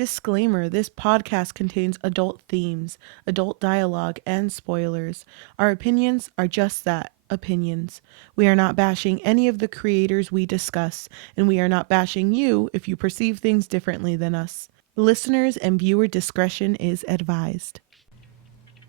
Disclaimer, this podcast contains adult themes, adult dialogue, and spoilers. Our opinions are just that, opinions. We are not bashing any of the creators we discuss, and we are not bashing you if you perceive things differently than us. Listeners and viewer discretion is advised.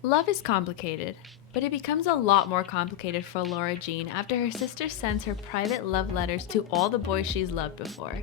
Love is complicated, but it becomes a lot more complicated for Lara Jean after her sister sends her private love letters to all the boys she's loved before.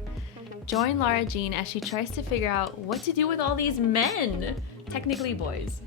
Join Lara Jean as she tries to figure out what to do with all these men. Technically boys.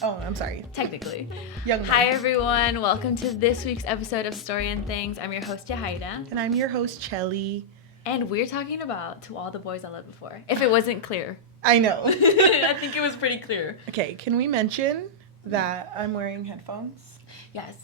Oh, I'm sorry. Technically. Young men. Hi everyone, welcome to this week's episode of Story and Things. I'm your host Yajaira. And I'm your host, Cheli. And we're talking about To All the Boys I Loved Before. If it wasn't clear. I know. I think it was pretty clear. Okay, can we mention that I'm wearing headphones? Yes.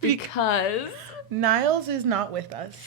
Because Niles is not with us.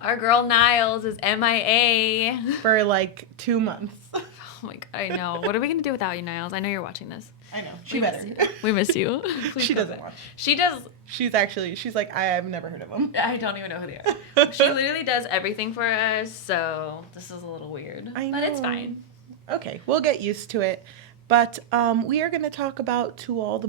Our girl Niles is MIA. For like 2 months. Oh my god, I know. What are we going to do without you, Niles? I know you're watching this. I know. She better. We miss you. She doesn't watch. She does. She's like, I've never heard of them. I don't even know who they are. She literally does everything for us, so this is a little weird. I know. But it's fine. Okay, we'll get used to it. But we are going to talk about To All the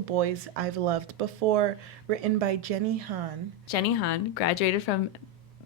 Boys I've Loved Before, written by Jenny Han. Jenny Han graduated from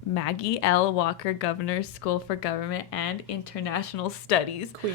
Maggie L. Walker Governor's School for Government and International Studies. Queen.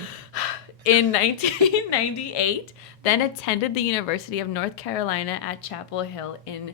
In 1998, then attended the University of North Carolina at Chapel Hill in...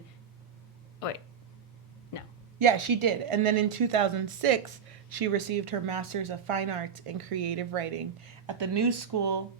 Yeah, she did. And then in 2006, she received her Master's of Fine Arts in Creative Writing at the new school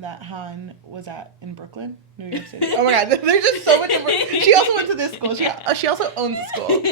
that Han was at in Brooklyn, New York City. Oh my God, there's just so much. She also went to this school. She also owns a school.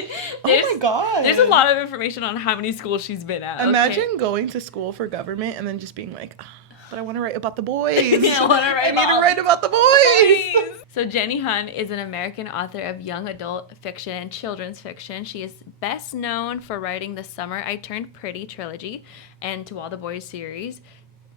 Oh my God. There's a lot of information on how many schools she's been at. Imagine going to school for government and then just being like, oh, but I want to write about the boys. I need to write about the boys. So Jenny Han is an American author of young adult fiction and children's fiction. She is best known for writing the Summer I Turned Pretty trilogy and To All the Boys series,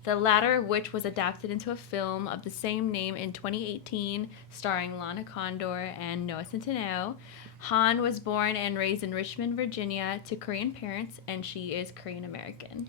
the latter of which was adapted into a film of the same name in 2018, starring Lana Condor and Noah Centineo. Han was born and raised in Richmond, Virginia, to Korean parents, and she is Korean American.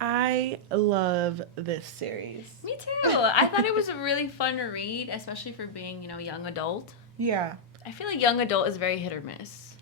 I love this series. Me too. I thought it was a really fun read, especially for being, young adult. Yeah. I feel like young adult is very hit or miss.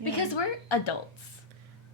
Yeah. Because we're adults.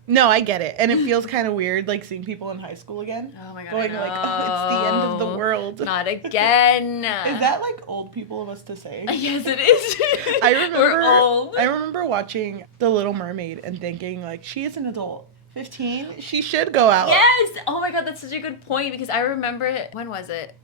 No, I get it. And it feels kind of weird, like, seeing people in high school again. Oh, my God. Going, like, oh, it's the end of the world. Not again. Is that, like, old people of us to say? Yes, it is. We're old. I remember watching The Little Mermaid and thinking, like, she is an adult. 15? She should go out. Yes! Oh, my God, that's such a good point, because I remember, when was it?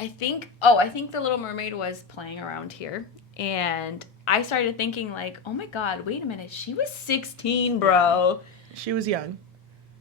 I think The Little Mermaid was playing around here, and I started thinking, like, oh, my God, wait a minute. She was 16, bro. She was young.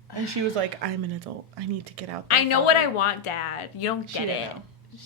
And she was like, I'm an adult. I need to get out there. I know what I want, Dad. You don't get it.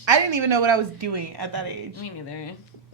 I didn't even know what I was doing at that age. Me neither.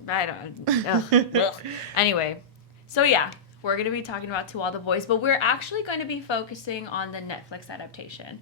I don't. Anyway, so yeah, we're going to be talking about To All the Boys, but we're actually going to be focusing on the Netflix adaptation,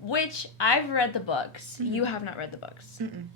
which I've read the books. Mm-hmm. You have not read the books. Mm-mm.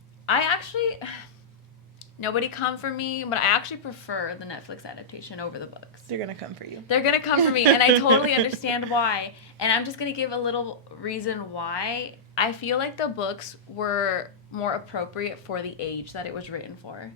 Nobody come for me, but I actually prefer the Netflix adaptation over the books. They're going to come for you. They're going to come for me, and I totally understand why. And I'm just going to give a little reason why. I feel like the books were more appropriate for the age that it was written for.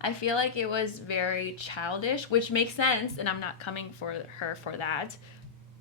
I feel like it was very childish, which makes sense, and I'm not coming for her for that.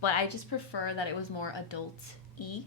But I just prefer that it was more adult-y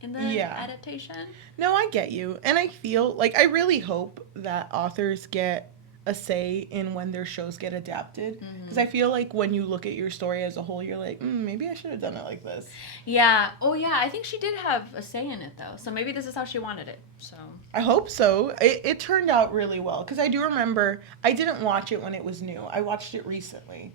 in the adaptation. No, I get you. And I feel like I really hope that authors get a say in when their shows get adapted. Because I feel like when you look at your story as a whole, you're like, maybe I should have done it like this. Yeah. Oh, yeah. I think she did have a say in it, though. So maybe this is how she wanted it. So I hope so. It turned out really well. Because I do remember, I didn't watch it when it was new. I watched it recently.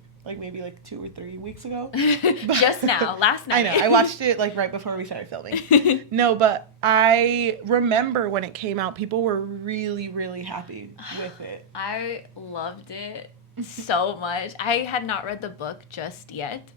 Like maybe 2 or 3 weeks ago. Just now, last night. I know. I watched it right before we started filming. No, but I remember when it came out, people were really, really happy with it. I loved it so much. I had not read the book just yet,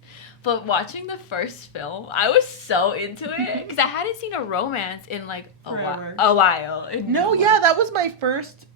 but watching the first film, I was so into it because I hadn't seen a romance in a while. No, yeah, that was my first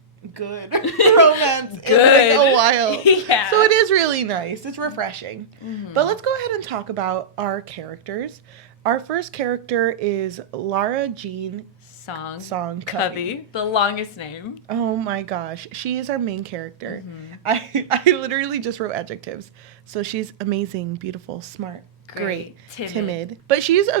good romance in a while. Yeah. So it is really nice. It's refreshing. Mm-hmm. But let's go ahead and talk about our characters. Our first character is Lara Jean Song Covey. Covey, the longest name. Oh my gosh. She is our main character. I literally just wrote adjectives. So she's amazing, beautiful, smart, great, timid. But she's a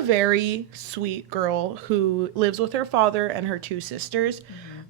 very sweet girl who lives with her father and her two sisters,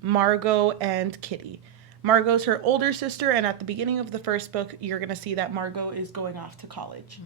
Margot and Kitty. Margot's her older sister, and at the beginning of the first book, you're going to see that Margot is going off to college.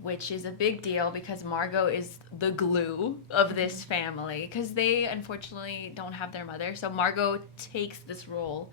Which is a big deal because Margot is the glue of this family because they unfortunately don't have their mother. So Margot takes this role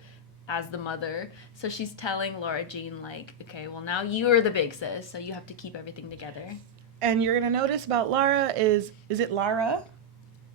as the mother. So she's telling Lara Jean, like, okay, well, now you're the big sis, so you have to keep everything together. And you're going to notice about Lara is it Lara?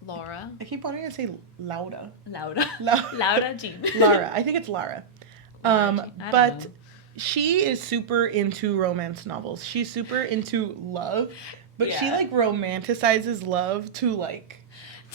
Laura. I keep wanting to say Lauda. Lara Jean. Lara. I think it's Lara. But know. She is super into romance novels. She's super into love, but she like romanticizes love to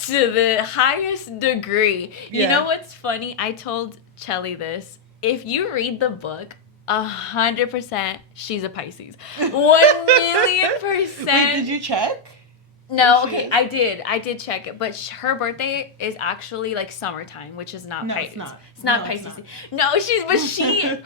the highest degree. Yeah. You know what's funny? I told Cheli this. If you read the book, 100% she's a Pisces. 1,000,000%. Wait, did you check? No, okay, I did check it, but her birthday is actually like summertime, which is not Pisces. It's not Pisces. No,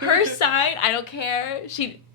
her sign, I don't care.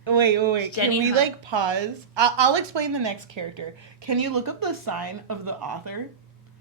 Wait. Can we like pause? I'll explain the next character. Can you look up the sign of the author?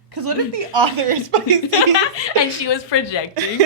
Because what if the author is Pisces? And she was projecting.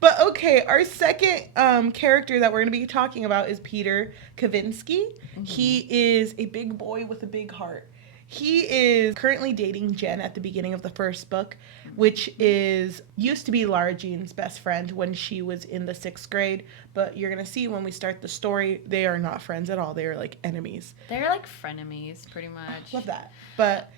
But okay, our second character that we're going to be talking about is Peter Kavinsky. He is a big boy with a big heart. He is currently dating Jen at the beginning of the first book, which used to be Lara Jean's best friend when she was in the 6th grade. But you're going to see when we start the story, they are not friends at all. They are like enemies. They're like frenemies, pretty much. Love that. But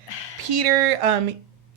Peter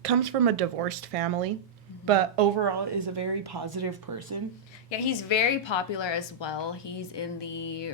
comes from a divorced family, but overall is a very positive person. Yeah, he's very popular as well. He's in the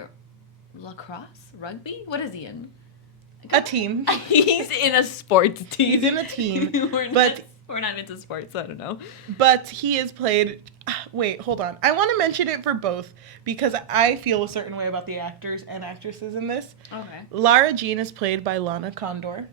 rugby? What is he in? A team. He's in a sports team. He's in a team. We're not into sports, so I don't know. But he is played... Wait, hold on. I want to mention it for both because I feel a certain way about the actors and actresses in this. Okay. Lara Jean is played by Lana Condor.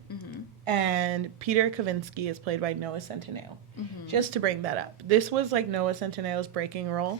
And Peter Kavinsky is played by Noah Centineo. Just to bring that up. This was like Noah Centineo's breaking role.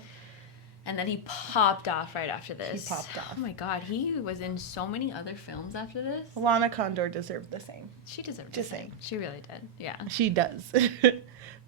And then he popped off right after this. He popped off. Oh my god, he was in so many other films after this. Lana Condor deserved the same. She deserved Just the same. saying. She really did. Yeah. She does.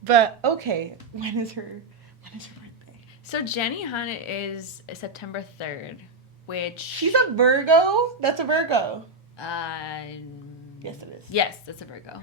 But okay, when is her birthday? So Jenny Han is September 3rd, which she's a Virgo? That's a Virgo. Yes, it is. Yes, that's a Virgo.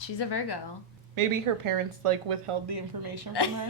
She's a Virgo. Maybe her parents like withheld the information from her.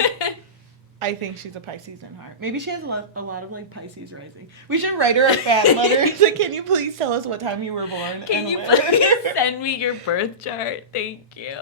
I think she's a Pisces in heart. Maybe she has a lot of like Pisces rising. We should write her a fan letter. It's like, can you please tell us what time you were born? Can you please send me your birth chart? Thank you.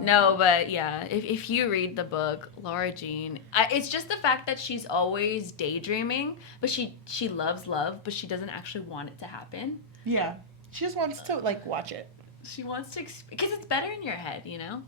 No, but yeah, if you read the book, Lara Jean, it's just the fact that she's always daydreaming, but she loves love, but she doesn't actually want it to happen. Yeah, she just wants to like watch it. She wants to, because it's better in your head, you know?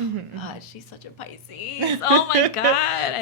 Oh, God, she's such a Pisces. Oh, my God. I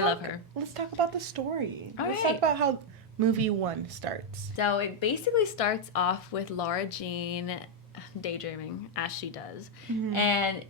love her. Let's talk about the story. Let's right. talk about how movie 1 starts. So it basically starts off with Lara Jean daydreaming, as she does. And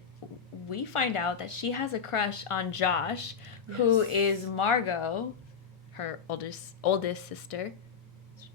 we find out that she has a crush on Josh, who is Margot, her oldest sister,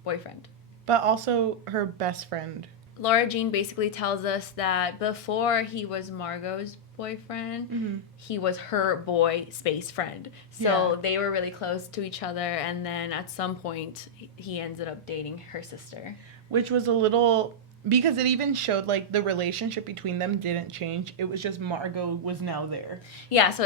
boyfriend. But also her best friend. Lara Jean basically tells us that before he was Margot's boyfriend, he was her boy space friend. So they were really close to each other, and then at some point he ended up dating her sister. Which was a little... Because it even showed, like, the relationship between them didn't change. It was just Margot was now there. Yeah, so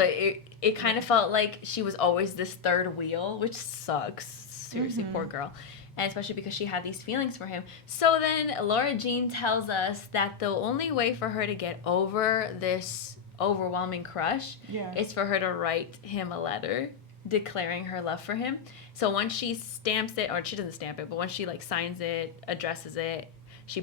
it kind of felt like she was always this third wheel, which sucks. Seriously, poor girl. And especially because she had these feelings for him. So then Lara Jean tells us that the only way for her to get over this overwhelming crush is for her to write him a letter declaring her love for him. So once she stamps it, or she doesn't stamp it, but once she like signs it, addresses it, she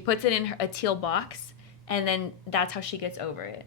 puts it in a teal box, and then that's how she gets over it.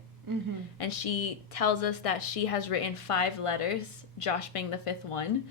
And she tells us that she has written 5 letters, Josh being the 5th one,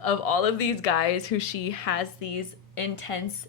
of all of these guys who she has these intense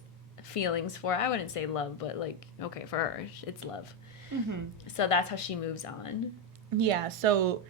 feelings for. I wouldn't say love, but like, okay, for her, it's love. Mm-hmm. So that's how she moves on. Yeah, so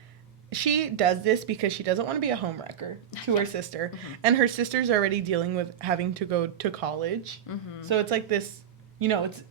she does this because she doesn't want to be a homewrecker to her sister. And her sister's already dealing with having to go to college. So it's like this,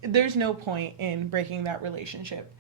there's no point in breaking that relationship.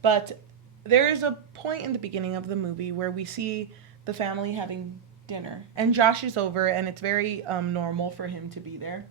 But there is a point in the beginning of the movie where we see the family having dinner. And Josh is over, and it's very normal for him to be there.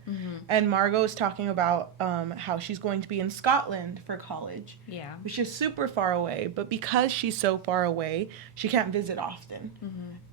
And Margot is talking about how she's going to be in Scotland for college. Yeah. Which is super far away. But because she's so far away, she can't visit often.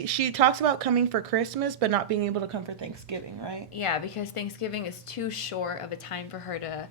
She talks about coming for Christmas, but not being able to come for Thanksgiving, right? Yeah, because Thanksgiving is too short of a time for her to,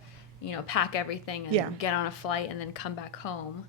pack everything and get on a flight and then come back home.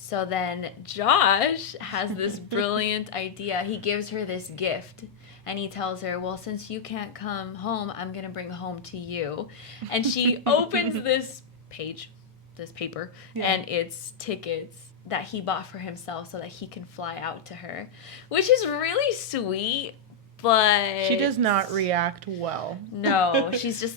So then Josh has this brilliant idea. He gives her this gift and he tells her, well, since you can't come home, I'm going to bring home to you. And she opens this paper, and it's tickets that he bought for himself so that he can fly out to her, which is really sweet. But she does not react well. No, she's just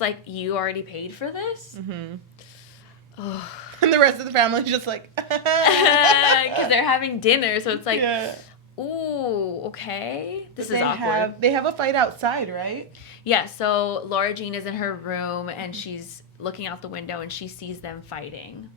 like, you already paid for this? Oh. And the rest of the family's just like... Because they're having dinner, so it's like, ooh, okay. This is awkward. They have a fight outside, right? Yeah, so Lara Jean is in her room, and she's looking out the window, and she sees them fighting.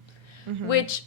Which...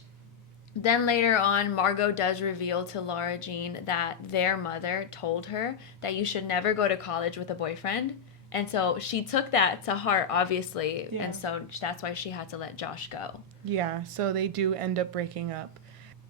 Then later on, Margot does reveal to Lara Jean that their mother told her that you should never go to college with a boyfriend. And so she took that to heart, obviously. Yeah. And so that's why she had to let Josh go. Yeah, so they do end up breaking up.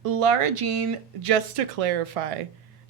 Lara Jean, just to clarify,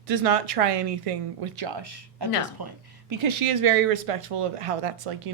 does not try anything with Josh at this point. Because she is very respectful of how that's like,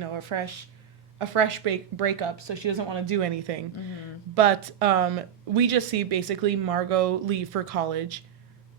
a fresh breakup, so she doesn't want to do anything. But we just see basically Margot leave for college,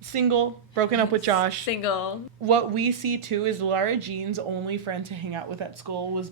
single, broken up with Josh. Single. What we see too is Lara Jean's only friend to hang out with at school was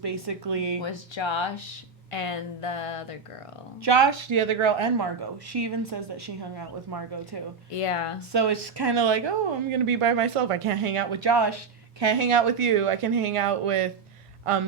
Josh and the other girl. Josh, the other girl, and Margot. She even says that she hung out with Margot too. Yeah. So it's kind of like, oh, I'm gonna be by myself. I can't hang out with Josh. Can't hang out with you. I can hang out with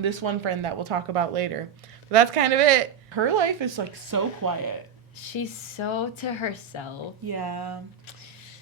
this one friend that we'll talk about later. But that's kind of it. Her life is like so quiet. She's so to herself. Yeah.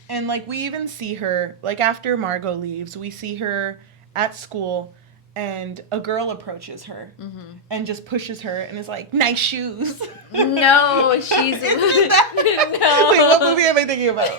And like we even see her, like after Margot leaves, we see her at school and a girl approaches her and just pushes her and is like, nice shoes. No, she's... No. Wait, what movie am I thinking about?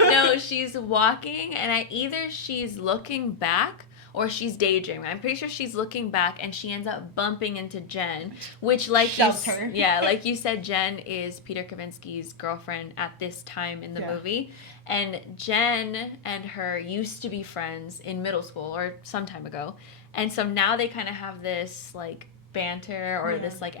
No, she's walking and either she's looking back or she's daydreaming. I'm pretty sure she's looking back, and she ends up bumping into Jen, which, like her. Yeah, like you said, Jen is Peter Kavinsky's girlfriend at this time in the movie, and Jen and her used to be friends in middle school or some time ago, and so now they kind of have this like banter or this like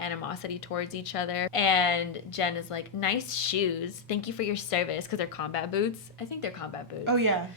animosity towards each other, and Jen is like, nice shoes, thank you for your service, because they're combat boots. I think they're combat boots. Oh yeah.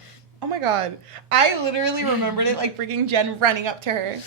Oh my god. I literally remembered it like freaking Jen running up to her.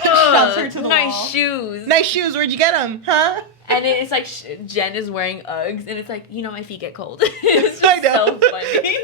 Shoves her to the nice wall. Shoes. Nice shoes. Where'd you get them? Huh? And it's like Jen is wearing Uggs, and it's like, my feet get cold. It's just so funny.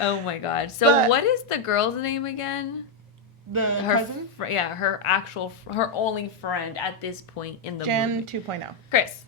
Oh my god. So what is the girl's name again? Her cousin? Her only friend at this point in the Jen movie. 2.0. Chris.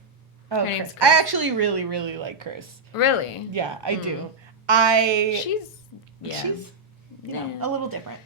Oh, her name's Chris. I actually really, really like Chris. Really? Yeah, I do. She's a little different.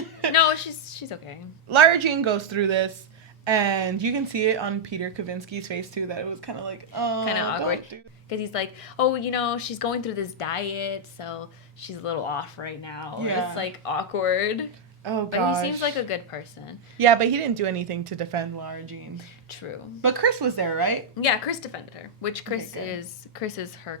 No, she's okay. Lara Jean goes through this, and you can see it on Peter Kavinsky's face too, that it was kind of like, oh, kind of awkward. Because he's like, oh, she's going through this diet, so she's a little off right now. Yeah. It's like awkward. Oh, gosh. But he seems like a good person. Yeah, but he didn't do anything to defend Lara Jean. True. But Chris was there, right? Yeah, Chris defended her, which Chris is her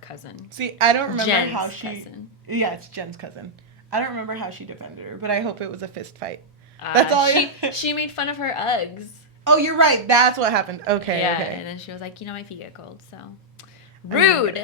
cousin. See, I don't remember Jen's how she... cousin. Yeah, it's Jen's cousin. I don't remember how she defended her, but I hope it was a fist fight. That's all she made fun of her Uggs. Oh, you're right. That's what happened. Okay, yeah, okay. And then she was like, my feet get cold, so... Rude!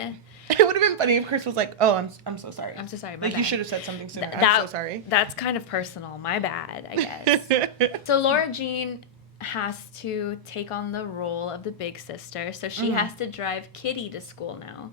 It would have been funny if Chris was like, oh, I'm so sorry. I'm so sorry, my Like, bad. you should have said something sooner. I'm so sorry. That's kind of personal. My bad, I guess. So Lara Jean has to take on the role of the big sister, so she has to drive Kitty to school now.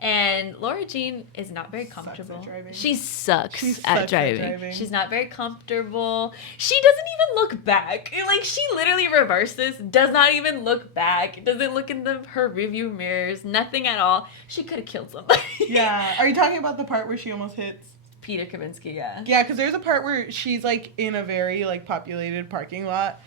And Lara Jean is not very comfortable. Sucks at driving. She sucks, She at, sucks driving. at driving. She's not very comfortable. She doesn't even look back. Like, she literally reverses, does not even look back, doesn't look in her rearview mirrors, nothing at all. She could have killed somebody. Yeah. Are you talking about the part where she almost hits? Peter Kavinsky, yeah. Yeah, because there's a part where she's, like, in a very, like, populated parking lot.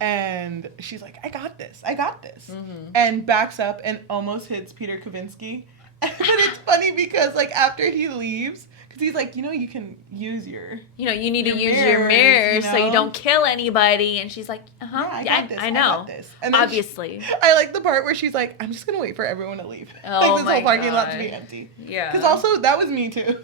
And she's like, I got this. Mm-hmm. And backs up and almost hits Peter Kavinsky. And it's funny because, like, after he leaves, because he's like, you can use your... you need to use your mirrors so you don't kill anybody. And she's like, Yeah, I know. I got this. And obviously. I like the part where she's like, I'm just going to wait for everyone to leave. Oh, like, this whole parking lot to be empty. Yeah. Because also, that was me, too.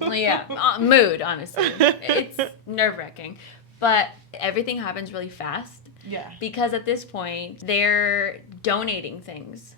Yeah. Mood, honestly. It's nerve-wracking. But everything happens really fast. Yeah. Because at this point, they're donating things.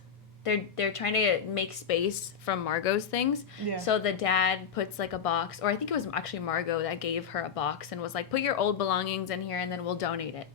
They're trying to make space from Margot's things. Yeah. So the dad puts like a box, or I think it was actually Margot that gave her a box and was like, put your old belongings in here and then we'll donate it.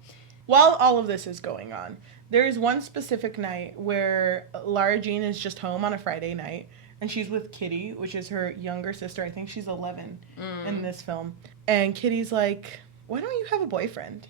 While all of this is going on, there is one specific night where Lara Jean is just home on a Friday night and she's with Kitty, which is her younger sister. I think she's 11 in this film. And Kitty's like, why don't you have a boyfriend?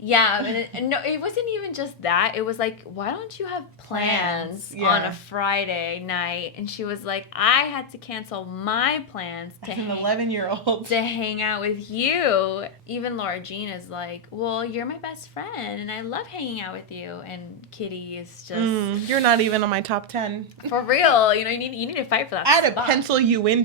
Yeah, and no, it wasn't even just that. It was like, why don't you have plans on a Friday night? And she was like, I had to cancel my plans to an 11-year-old to hang out with you. Even Lara Jean is like, well, you're my best friend, and I love hanging out with you. And Kitty is just, you're not even on my top 10 for real. You need to fight for that. I had to pencil you in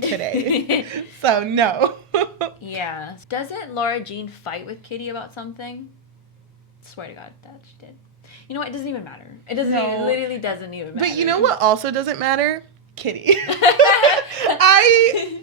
today, so no. Yeah. Doesn't Lara Jean fight with Kitty about something? Swear to God that she did. You know what? It doesn't even matter. It literally doesn't even matter. But you know what also doesn't matter? Kitty. I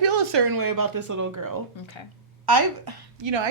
feel a certain way about this little girl. Okay. I've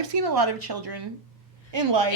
seen a lot of children in life.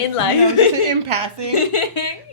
Just in passing.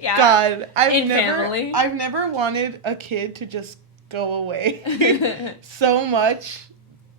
Yeah. God, family. I've never wanted a kid to just go away so much,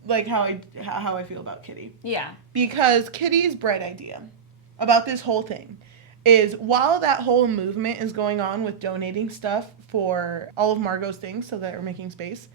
like how I feel about Kitty. Yeah. Because Kitty's bright idea about this whole thing is while that whole movement is going on with donating stuff for all of Margot's things so that we're making space,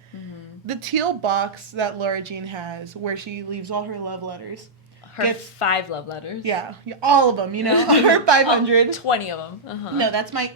the teal box that Lara Jean has where she leaves all her love letters. Her 5 love letters. Yeah, all of them, her 500. 20 of them. Uh-huh. No, that's my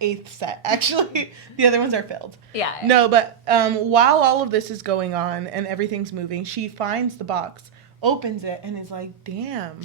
8th set, actually. The other ones are filled. Yeah. No, but while all of this is going on and everything's moving, she finds the box, opens it, and is like, damn.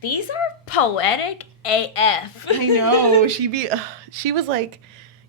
These are poetic AF. I know. She was like,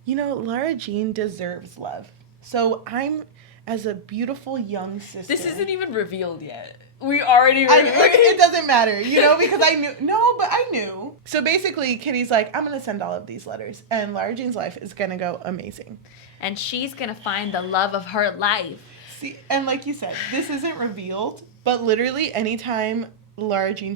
Lara Jean deserves love. So I'm, as a beautiful young sister. This isn't even revealed yet. We already it doesn't matter, because I knew. No, but I knew. So basically, Kitty's like, I'm going to send all of these letters. And Lara Jean's life is going to go amazing. And she's going to find the love of her life. See, and like you said, this isn't revealed. But literally, anytime Lara Jean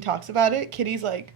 talks about it, Kitty's like,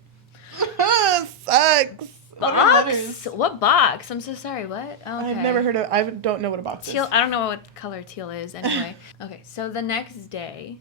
sucks. Box? What box? I'm so sorry. What? Okay. I've never heard of. I don't know what a box teal, is. I don't know what color teal is. Anyway. Okay. So the next day,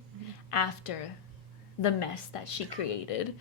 after the mess that she created,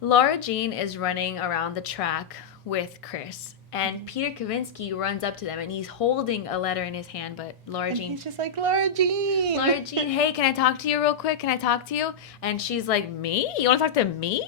Lara Jean is running around the track with Chris. And Peter Kavinsky runs up to them, and he's holding a letter in his hand, but Lara Jean... he's just like, Lara Jean! Lara Jean, hey, can I talk to you real quick? Can I talk to you? And she's like, me? You want to talk to me?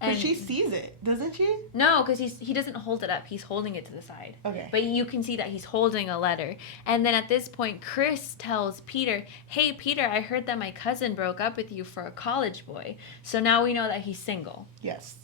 And but she sees it, doesn't she? No, because he doesn't hold it up. He's holding it to the side. Okay. But you can see that he's holding a letter. And then at this point, Chris tells Peter, hey, Peter, I heard that my cousin broke up with you for a college boy. So now we know that he's single. Yes.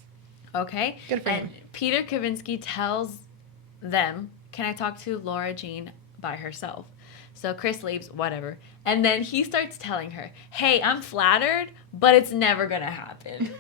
Okay? Good for him. Peter Kavinsky tells them, can I talk to Lara Jean by herself? So Chris leaves, whatever. And then he starts telling her, hey, I'm flattered, but it's never going to happen.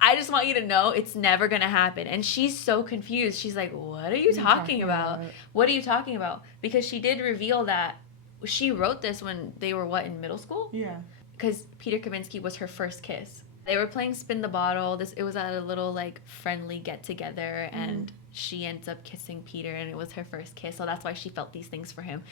I just want you to know it's never going to happen. And she's so confused. She's like, what are you talking about? What are you talking about? Because she did reveal that she wrote this when they were, in middle school? Yeah. Because Peter Kavinsky was her first kiss. They were playing Spin the Bottle. It was at a little, friendly get-together, and she ends up kissing Peter, and it was her first kiss, so that's why she felt these things for him.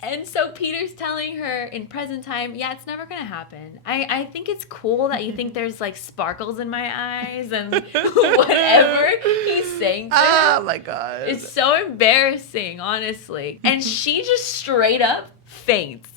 And so Peter's telling her in present time, yeah, it's never going to happen. I think it's cool that you think there's like sparkles in my eyes and whatever he's saying to him. Oh my God. It's so embarrassing, honestly. And she just straight up faints.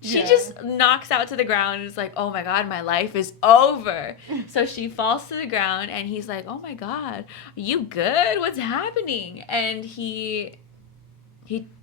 She just knocks out to the ground and is like, oh my God, my life is over. So she falls to the ground and he's like, oh my God, are you good? What's happening? And he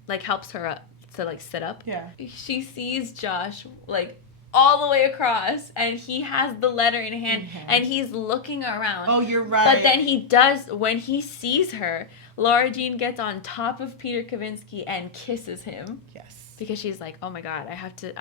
like helps her up to like sit up. Yeah. She sees Josh like all the way across and he has the letter in hand and he's looking around. Oh, you're right. But then he does, when he sees her, Lara Jean gets on top of Peter Kavinsky and kisses him. Yes. Because she's like, oh my God, I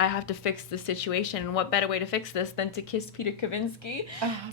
have to fix the situation. And what better way to fix this than to kiss Peter Kavinsky?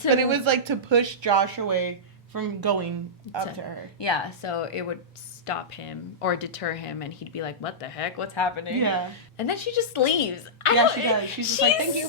But it was like to push Josh away from going up to her. Yeah, so it would stop him or deter him and he'd be like, what the heck? What's happening? Yeah. And then she just leaves. She does. She's just like, thank you.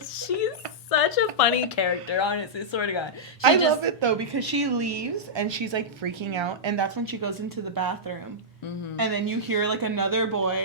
She's such a funny character, honestly, swear to God. I love it though because she leaves and she's like freaking out and that's when she goes into the bathroom. Mm-hmm. And then you hear like another boy.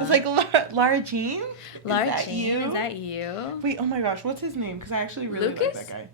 It's like, Lara Jean? Lara Jean, is that you? Wait, oh my gosh, what's his name? Because I actually really like that guy.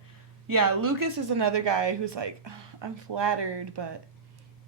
Yeah, Lucas is another guy who's like, I'm flattered, but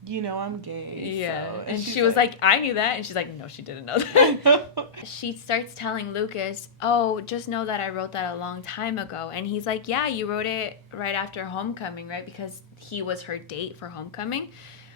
you know I'm gay. Yeah. So. And she was like, I knew that. And she's like, no, she didn't know that. She starts telling Lucas, oh, just know that I wrote that a long time ago. And he's like, yeah, you wrote it right after homecoming, right? Because he was her date for homecoming.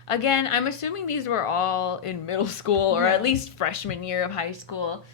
Again, I'm assuming these were all in middle school or at least freshman year of high school.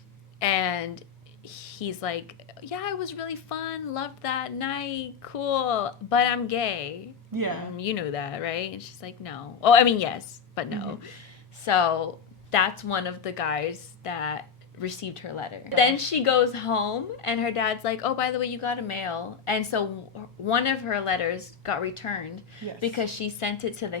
And he's like, yeah, it was really fun. Loved that night. Cool. But I'm gay. Yeah. You knew that, right? And she's like, no. Oh, I mean, yes, but no. Mm-hmm. So that's one of the guys that received her letter. Yeah. Then she goes home and her dad's like, oh, by the way, you got a mail. And so one of her letters got returned because she sent it to the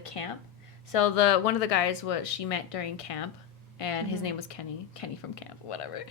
camp. So one of the guys she met during camp. And his name was Kenny from camp, whatever.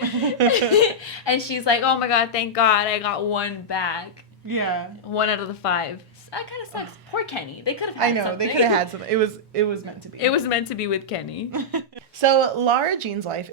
And she's like, oh my God, thank God I got one back. Yeah. 1 out of the 5. That kind of sucks. Poor Kenny. They could have had something. They could have had something. It was meant to be. It was meant to be with Kenny. So Lara Jean's life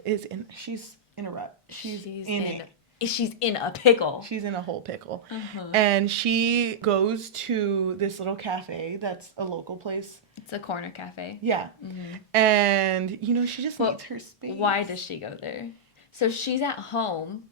she's in a rut. She's in a pickle. She's in a whole pickle. Uh-huh. And she goes to this little cafe that's a local place. It's a corner cafe. Yeah. Mm-hmm. And, she just needs her space. Why does she go there? So she's at home,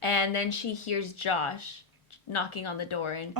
and then she hears Josh knocking on the door, and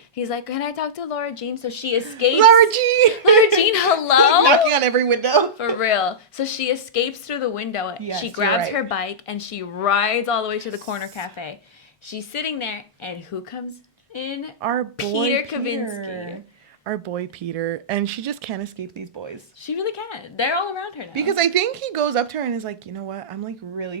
he's like, can I talk to Lara Jean? So she escapes. Lara Jean! Lara Jean, hello? Knocking on every window. For real. So she escapes through the window. Yes, she grabs her bike, and she rides all the way to the corner cafe. She's sitting there, and who comes in? Our boy Peter Kavinsky. Our boy Peter, and she just can't escape these boys. She really can't. They're all around her now. Because I think he goes up to her and is like, you know what? I'm like really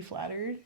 flattered.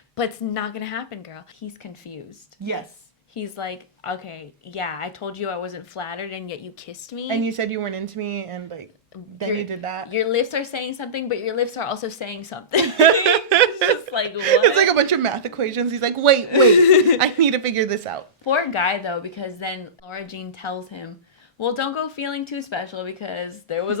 But it's not gonna happen, girl. He's confused. Yes. He's like, okay, yeah, I told you I wasn't flattered, and yet you kissed me. And you said you weren't into me, and like, then you did that. Your lips are saying something, but your lips are also saying something. It's just like, what? It's like a bunch of math equations. He's like, wait, I need to figure this out. Poor guy, though, because then Lara Jean tells him, well, don't go feeling too special because there was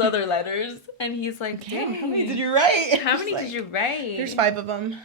other letters. And he's like, damn, how many did you write? How many did you write? There's 5 of them.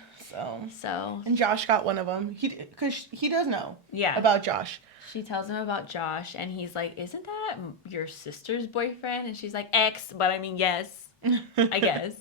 So. And Josh got one of them. Because he does know about Josh. She tells him about Josh, and he's like, isn't that your sister's boyfriend? And she's like, ex, but I mean, yes, I guess.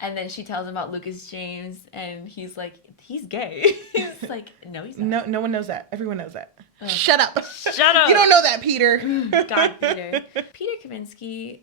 And then she tells him about Lucas James, and he's like, he's gay. He's like, no, he's not. No one knows that. Everyone knows that. Shut up. Shut up. You don't know that, Peter. God, Peter. Peter Kavinsky,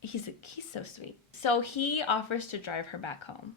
he's so sweet. So he offers to drive her back home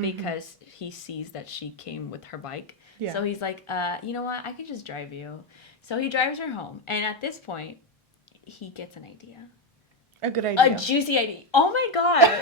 because he sees that she came with her bike. Yeah. So he's like, you know what? I can just drive you. So he drives her home. And at this point, he gets an idea. A good idea. A juicy idea. Oh my God. I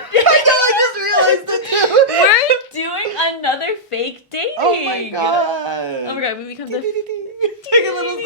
just realized it too. We're doing another fake dating. Oh my God. Oh my God. We become the... Take a little...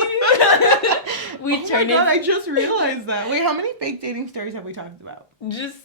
We turn God, I just realized that. Wait, how many fake dating stories have we talked about? Just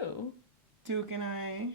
2. Duke and I.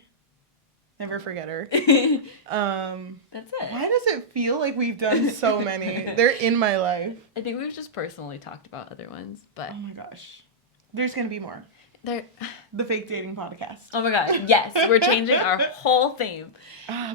Never forget her. That's it. Why does it feel like we've done so many? They're in my life. I think we've just personally talked about other ones, but... Oh my gosh. There's going to be more. They're... The fake dating podcast. Oh my god, yes. We're changing our whole theme.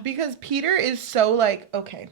Because Peter is so like, okay.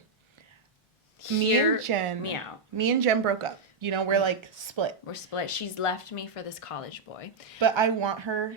Me Hear and Jen. me out. Me and Jen broke up. You know, we're like split. We're split. She's left me for this college boy. But I want her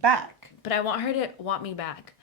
back. But I want her to want me back.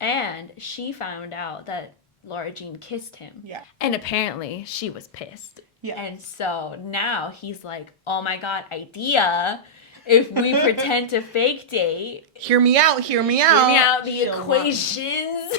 And she found out that Lara Jean kissed him. Yeah. And apparently she was pissed. Yeah. And so now he's like, oh my god, idea. If we pretend to fake date. Hear me out. Hear me out. The equations.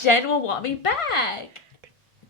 Jen will want me back.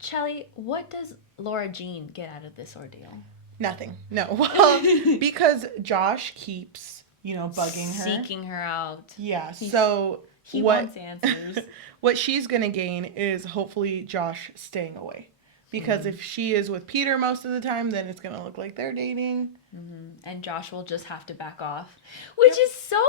Cheli, what does Lara Jean get out of this ordeal? Nothing. No. Well, because Josh keeps, you know, bugging her. Seeking her out. Yeah. So he wants answers. What she's going to gain is hopefully Josh staying away. Because if she is with Peter most of the time, then it's going to look like they're dating. Mm-hmm. And Josh will just have to back off. Which is so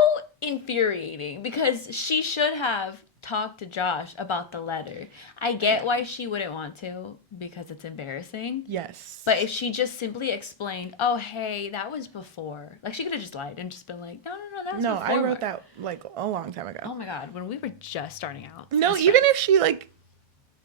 infuriating because she should have talked to Josh about the letter. I get why she wouldn't want to because it's embarrassing. Yes. But if she just simply explained, oh, hey, that was before. Like, she could have just lied and just been like, no, that was before. No, I wrote that, like, a long time ago. Oh, my God. When we were just starting out. No, even if she, like,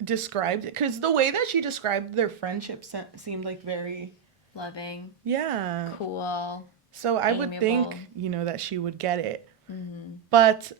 described it, because the way that she described their friendship seemed like very loving, cool, so I amiable. would think, you know, that she would get it. But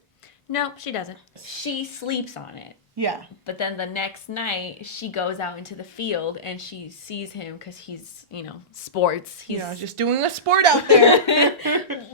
no, she doesn't. She sleeps on it. Yeah. But then the next night she goes out into the field and she sees him because he's, you know, sports. He's just doing a sport out there.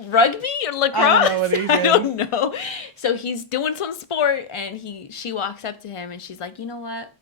Rugby or lacrosse? I don't know what he's doing. I don't know. So he's doing some sport and she walks up to him and she's like, you know what?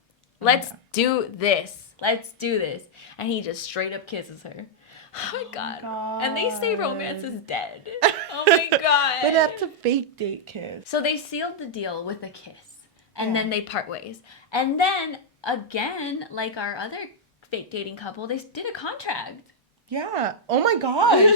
Let's do this. Let's do this. And he just straight up kisses her. Oh my god. And they say romance is dead. Oh my god. But that's a fake date kiss. So they sealed the deal with a kiss. And then they part ways. And then, again, like our other fake dating couple, they did a contract. Yeah. Oh my gosh.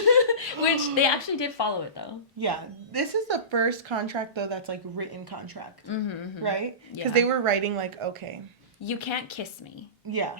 Which they actually did follow it, though. Yeah. This is the first contract, though, that's like written contract. Right? Because Yeah. they were writing like, okay. You can't kiss me. Yeah.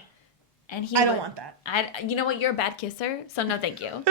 And I don't want that. You know what? You're a bad kisser, so no thank you.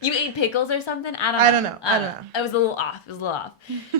You ate pickles or something? I don't know. It was a little off.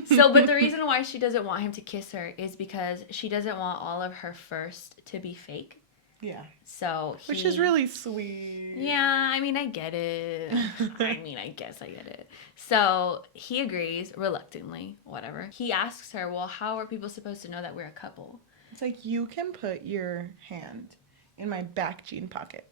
So, but the reason why she doesn't want him to kiss her is because she doesn't want all of her first to be fake. Yeah. So which is really sweet. Yeah, I mean, I get it. I guess I get it. So he agrees, reluctantly, whatever. He asks her, well, how are people supposed to know that we're a couple? It's like, you can put your hand in my back jean pocket.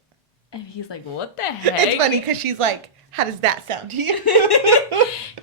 And he's like, what the heck? It's funny because she's like, how does that sound to you?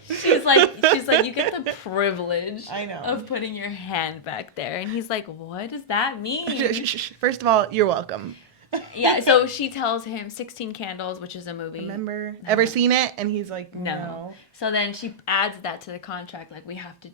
she's like, you get the privilege of putting your hand back there. And he's like, what does that mean? First of all, you're welcome. Yeah, so she tells him 16 Candles, which is a movie. Remember? Ever seen it? And he's like, no. So then she adds that to the contract, like we have to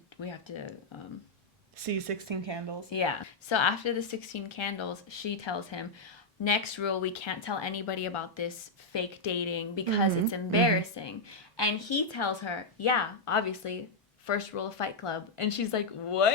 see 16 Candles. Yeah. So after the 16 Candles, she tells him, next rule, we can't tell anybody about this fake dating because it's embarrassing. And he tells her, yeah, obviously, first rule of Fight Club. And she's like, what?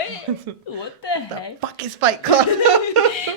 What the heck? The fuck is Fight Club?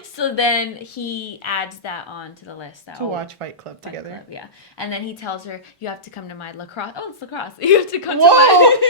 So then he adds that on to the list. To watch Fight Club together. Yeah. And then he tells her, you have to come to my lacrosse. Oh, it's lacrosse. You have to come to my...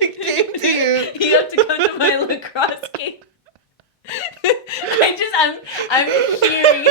game to you. You have to come to my lacrosse game. I'm hearing.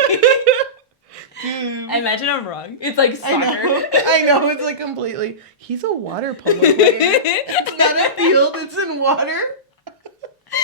Dude. I imagine I'm wrong. It's like soccer. I know. It's like completely. He's a water polo player. It's not a field. It's in water.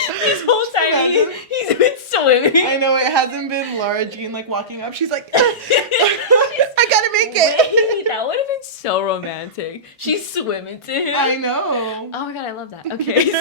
This whole time he's been swimming. I know. It hasn't been Lara Jean like walking up. She's like, I gotta make it. Wait, that would have been so romantic. She's swimming to him. I know. Oh my god, I love that. Okay.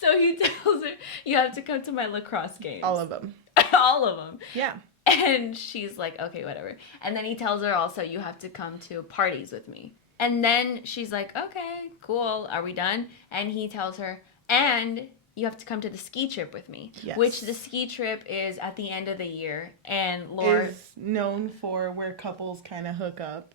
So he tells her, you have to come to my lacrosse games. All of them. All of them. Yeah. And she's like, okay, whatever. And then he tells her also, you have to come to parties with me. And then she's like, okay, cool. Are we done? And he tells her, and you have to come to the ski trip with me. Yes. Which the ski trip is at the end of the year. And Laura is known for where couples kind of hook up.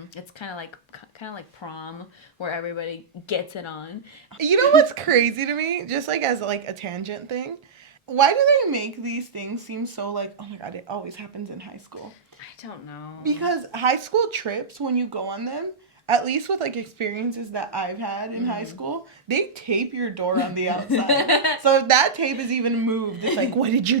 It's kind of like prom, where everybody gets it on. You know what's crazy to me? Just like as like a tangent thing. Why do they make these things seem so like, oh my god, it always happens in high school? I don't know. Because high school trips, when you go on them, at least with like experiences that I've had in high school, they tape your door on the outside. So if that tape is even moved, it's like, what did you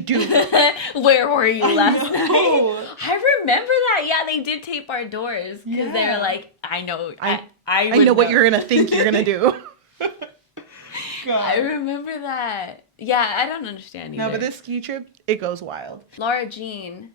do? Where were you last know. night? I remember that. Yeah, they did tape our doors because they were like, I know, I know what you're gonna think you're gonna do. God. I remember that. Yeah, I don't understand either. No, but this ski trip, it goes wild. Lara Jean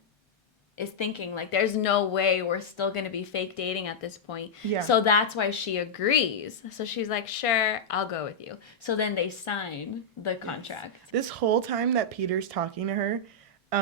is thinking, like, there's no way we're still going to be fake dating at this point. Yeah. So that's why she agrees. So she's like, sure, I'll go with you. So then they sign the contract. Yes. This whole time that Peter's talking to her,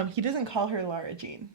he doesn't call her Lara Jean.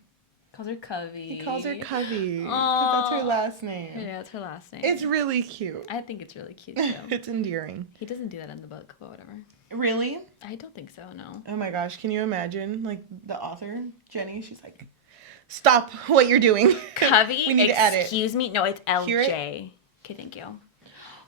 Calls her Covey. He calls her Covey. Because that's her last name. Yeah, that's her last name. It's really cute. I think it's really cute, too. It's endearing. He doesn't do that in the book, but whatever. Really? I don't think so, no. Oh my gosh, can you imagine, like, the author, Jenny, she's like, stop what you're doing. Covey, we need to edit. Excuse me? No, it's LJ. It? Okay, thank you.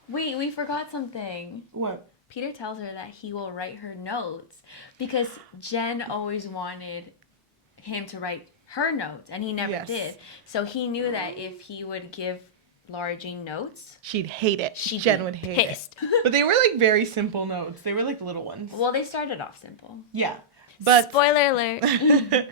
Wait, we forgot something. What? Peter tells her that he will write her notes because Jen always wanted him to write her notes, and he never did. So he knew that if he would give Lara Jean notes, she'd hate it. Jen would hate it. But they were like very simple notes. They were like little ones. Well, they started off simple. Yeah. But spoiler alert.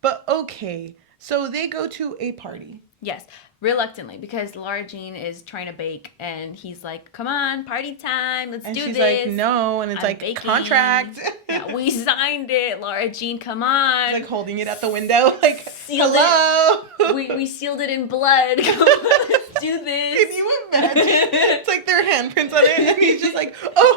But okay. So they go to a party. Yes, reluctantly, because Lara Jean is trying to bake, and he's like, come on, party time, let's do this. And she's like, no, and it's I'm like, baking. Contract. Yeah, we signed it, Lara Jean, come on. She's like holding it at the window, like, hello. We sealed it in blood. Let's do this. Can you imagine? It's like their handprints on it, and he's just like, oh,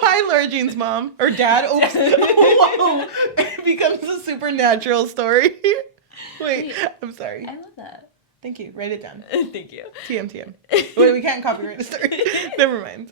hi, Lara Jean's mom. Or dad. Oops. Whoa. It becomes a supernatural story. Wait, I'm sorry. I love that. Thank you. Write it down. Thank you. TM. Wait, we can't copyright the story. Never mind.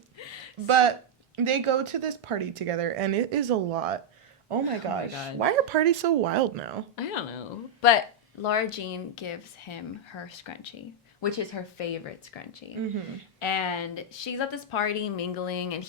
But they go to this party together, and it is a lot. Oh my gosh. Why are parties so wild now? I don't know. But Lara Jean gives him her scrunchie, which is her favorite scrunchie. Mm-hmm. And she's at this party mingling, and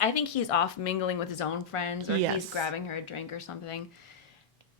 I think he's off mingling with his own friends, or he's grabbing her a drink or something.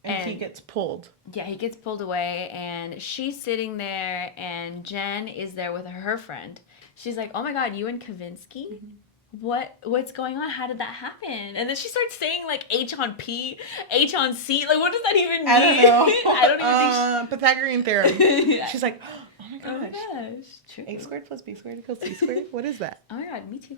And he gets pulled. Yeah, he gets pulled away, and she's sitting there, and Jen is there with her friend. She's like, oh my god, you and Kavinsky? Mm-hmm. What's going on? How did that happen? And then she starts saying, like, H on P, H on C. Like, what does that even mean? I don't know. I don't even think Pythagorean theorem. Yeah. She's like, oh my gosh. Oh my gosh. True. A squared plus B squared equals C squared? What is that? Oh my god, me too,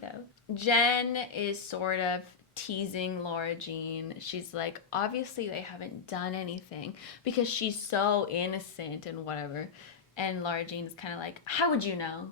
though. Jen is sort of teasing Lara Jean. She's like, obviously they haven't done anything because she's so innocent and whatever. And Lara Jean is kind of like, how would you know?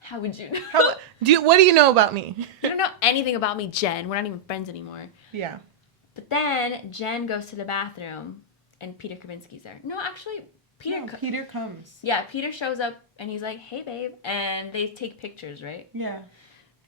How would you know? What do you know about me? You don't know anything about me, Jen. We're not even friends anymore. Yeah. But then Jen goes to the bathroom and Peter Kavinsky's there. No, actually, Peter comes. Yeah, Peter shows up and he's like, hey, babe. And they take pictures, right? Yeah.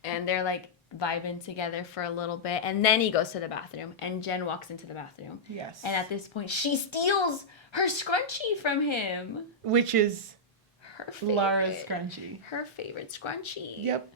And they're like, vibing together for a little bit, and then he goes to the bathroom, and Jen walks into the bathroom. Yes. And at this point, she steals her scrunchie from him. Which is her favorite. Lara's scrunchie. Her favorite scrunchie. Yep.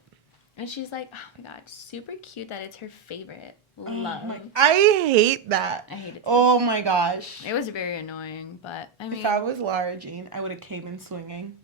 And she's like, oh my god, super cute that it's her favorite. Love. I hate that. I hate it too. Oh my gosh. It was very annoying, but I mean, if I was Lara Jean, I would have came in swinging.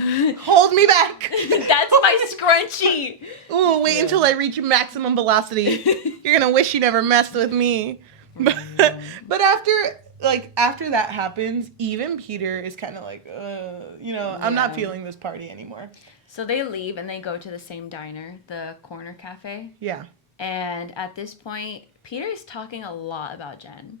Hold me back. That's my scrunchie. Ooh, wait until I reach maximum velocity. You're gonna wish you never messed with me. But after that happens, even Peter is kind of like, I'm not feeling this party anymore. So they leave and they go to the same diner, the corner cafe. Yeah. And at this point, Peter is talking a lot about Jen.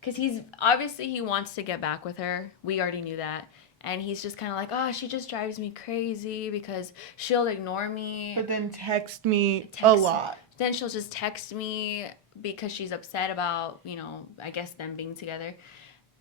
Because he wants to get back with her. We already knew that. And he's just kind of like, oh, she just drives me crazy because she'll ignore me. But then text me a lot. Then she'll just text me because she's upset about, I guess them being together.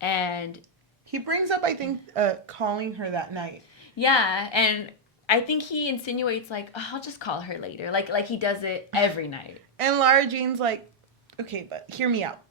And he brings up, I think, calling her that night. Yeah, and I think he insinuates, like, oh, I'll just call her later. Like he does it every night. And Lara Jean's like, okay, but hear me out.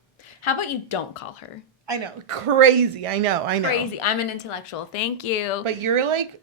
How about you don't call her? I know. Crazy. I know. Crazy. I'm an intellectual. Thank you. But you're like,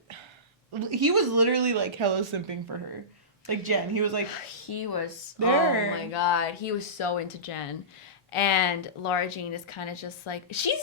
he was literally like hella simping for her. Like Jen. He was like. He was. There. Oh my God. He was so into Jen. And Lara Jean is kind of just like, she's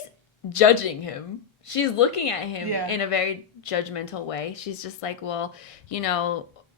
judging him. She's looking at him in a very judgmental way. She's just like, well,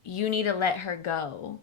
you need to let her go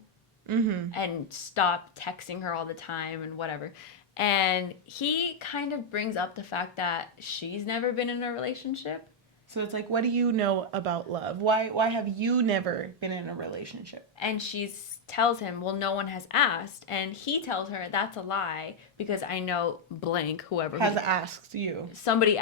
Mm-hmm. and stop texting her all the time and whatever. And he kind of brings up the fact that she's never been in a relationship. So it's like, what do you know about love? Why have you never been in a relationship? And she tells him, well, no one has asked. And he tells her, that's a lie because I know blank, whoever Has asked you. somebody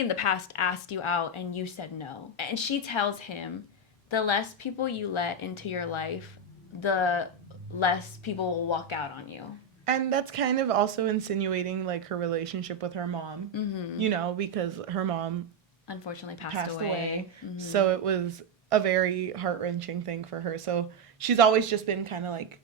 in the past asked you out and you said no. And she tells him, the less people you let into your life, the less people will walk out on you. And that's kind of also insinuating like her relationship with her mom. Mm-hmm. You know, because her mom Unfortunately passed away. Mm-hmm. So it was a very heart-wrenching thing for her. So she's always just been kind of like...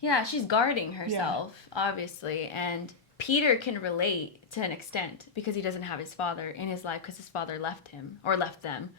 Yeah, she's guarding herself, obviously. And Peter can relate to an extent because he doesn't have his father in his life because his father left him or left them.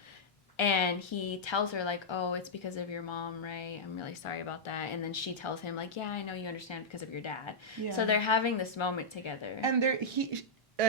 And he tells her, like, oh, it's because of your mom, right? I'm really sorry about that. And then she tells him, like, yeah, I know you understand because of your dad. Yeah. So they're having this moment together. And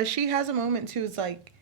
she has a moment, too. It's like...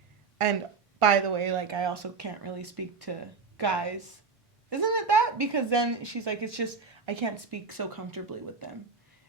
And by the way, like, I also can't really speak to guys. Isn't it that? Because then she's like, it's just, I can't speak so comfortably with them.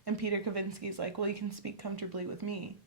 And Peter Kavinsky's like, well, you can speak comfortably with me.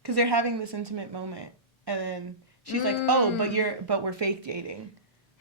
Because they're having this intimate moment. And then she's like, oh, but we're fake dating.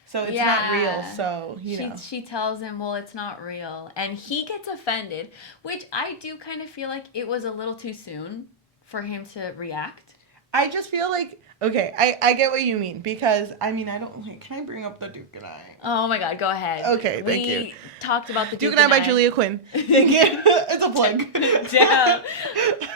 So it's not real, so, you know. She tells him, well, it's not real. And he gets offended, which I do kind of feel like it was a little too soon for him to react. I just feel like, okay, I get what you mean. Because, I mean, I don't, wait, can I bring up the Duke and I? Oh my God, go ahead. Okay, thank you. We talked about the Duke and I by Julia Quinn. Thank you. It's a plug. Yeah.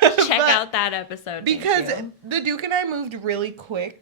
Check out that episode. Because the Duke and I moved really quick.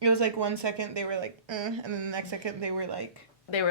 It was like 1 second they were like, and then the next second they were like, you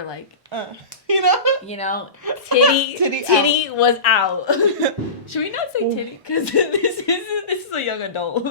know, titty was out. Should we not say titty? Because this is a young adult.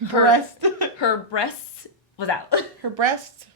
Breast. Her breasts was out. Her breast.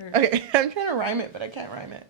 Okay, I'm trying to rhyme it, but I can't rhyme it.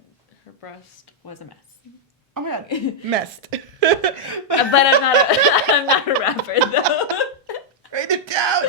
Her breast was a mess. Oh my God, messed. But I'm not a rapper though. Write it down.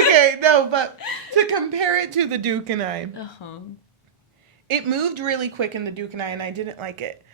Okay, no, but to compare it to the Duke and I, it moved really quick in the Duke and I didn't like it.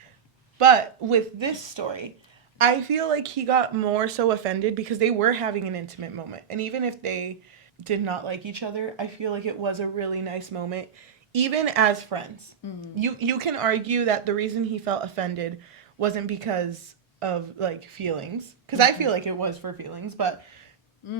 But with this story, I feel like he got more so offended because they were having an intimate moment. And even if they did not like each other, I feel like it was a really nice moment, even as friends. Mm-hmm. You can argue that the reason he felt offended wasn't because of, like, feelings. Because I feel like it was for feelings, but...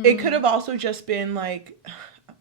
It could have also just been like,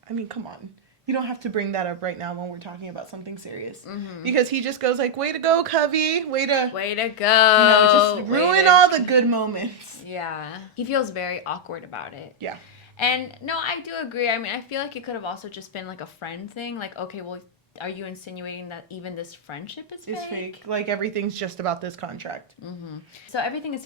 I mean, come on. You don't have to bring that up right now when we're talking about something serious. Mm-hmm. Because he just goes like, way to go, Covey. Way to go. You know, just ruin all the good moments. Yeah. He feels very awkward about it. Yeah. And no, I do agree. I mean, I feel like it could have also just been like a friend thing. Like, okay, well, are you insinuating that even this friendship is fake? It's fake. Like, everything's just about this contract. Mm-hmm. So everything is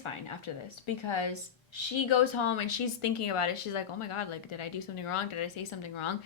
fine after this because... She goes home and she's thinking about it. She's like, oh my God, like, did I do something wrong? Did I say something wrong?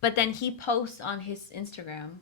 But then he posts on his Instagram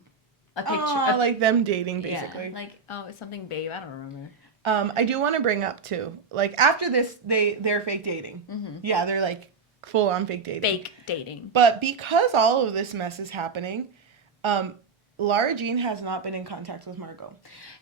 a picture. Like them dating, basically. Yeah, like, oh, it's something babe. I don't remember. I do want to bring up, too. Like, after this, they're fake dating. Mm-hmm. Yeah, they're, like, full-on fake dating. Fake dating. But because all of this mess is happening, Lara Jean has not been in contact with Margot.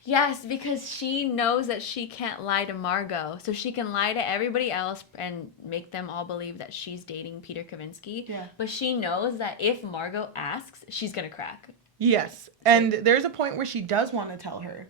Yes, because she knows that she can't lie to Margot. So she can lie to everybody else and make them all believe that she's dating Peter Kavinsky. Yeah. But she knows that if Margot asks, she's going to crack. Yes. And there's a point where she does want to tell her.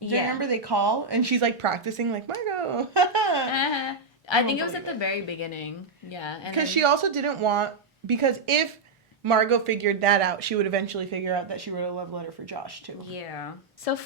Do you remember they call? And she's like practicing like, Margot. I think it was at the very beginning. Yeah. Because she also didn't want... Because if... Margot figured that out, she would eventually figure out that she wrote a love letter for Josh, too. Yeah. So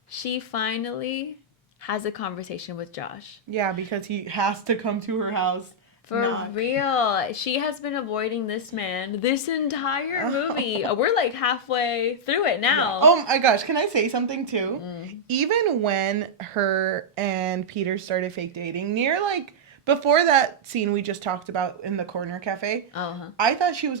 she finally has a conversation with Josh. Yeah, because he has to come to her house. For real. She has been avoiding this man this entire movie. We're like halfway through it now. Yeah. Oh my gosh, can I say something, too? Even when her and Peter started fake dating, near like... Before that scene we just talked about in the corner cafe, I thought she was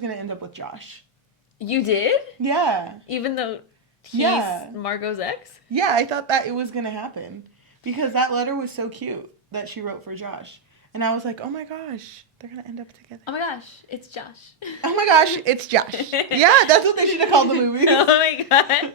going to end up with Josh. You did? Yeah. Even though he's Margot's ex? Yeah, I thought that it was going to happen. Because that letter was so cute that she wrote for Josh. And I was like, oh my gosh, they're going to end up together. Oh my gosh, it's Josh. Oh my gosh, it's Josh. Yeah, that's what they should have called the movie. Oh my god.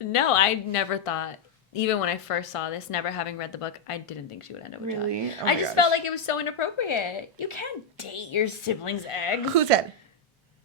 No, I never thought, even when I first saw this, never having read the book, I didn't think she would end up with Really? Josh. Oh I my just gosh. felt like it was so inappropriate. You can't date your sibling's ex. Who said?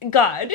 God.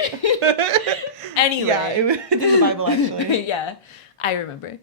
Anyway. Yeah, it's in the Bible, actually. Yeah, I remember.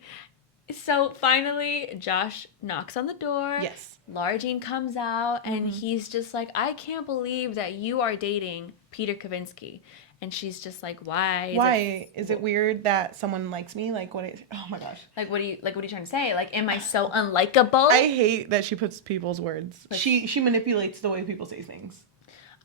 So finally, Josh knocks on the door. Yes. Lara Jean comes out, and he's just like, I can't believe that you are dating Peter Kavinsky. And she's just like, why? Why? Is it weird that someone likes me? Like, what is... Oh, my gosh. Like, what are you trying to say? Like, am I so unlikable? I hate that she puts people's words. Like, she manipulates the way people say things.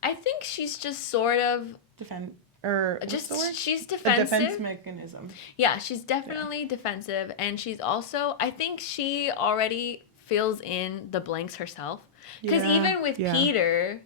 I think she's just sort of... Defend... Or... Just, what's the word? she's A defensive. defense mechanism. Yeah, she's definitely defensive. And she's also... I think she already fills in the blanks herself. Because even with Peter...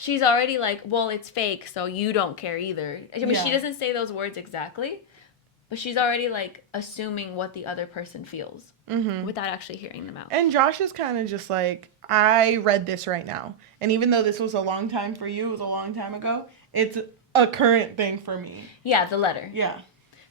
She's already like, well, it's fake, so you don't care either. I mean, she doesn't say those words exactly, but she's already like assuming what the other person feels without actually hearing them out. And Josh is kind of just like, I read this right now. And even though this was a long time for you, it was a long time ago, it's a current thing for me. Yeah, the letter. Yeah.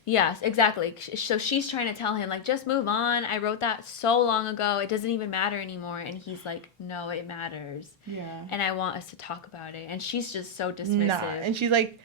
Yes, exactly. So she's trying to tell him, like, just move on. I wrote that so long ago. It doesn't even matter anymore. And he's like, no, it matters. Yeah. And I want us to talk about it. And she's just so dismissive. Nah. And she's like,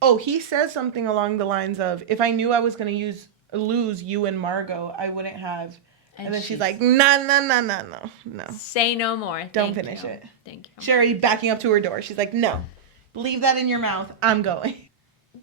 oh, he says something along the lines of, if I knew I was going to lose you and Margot, I wouldn't have. And then she's like, no. Say no more. Don't finish it. Thank you. Sherry backing up to her door. She's like, no. Leave that in your mouth. I'm going.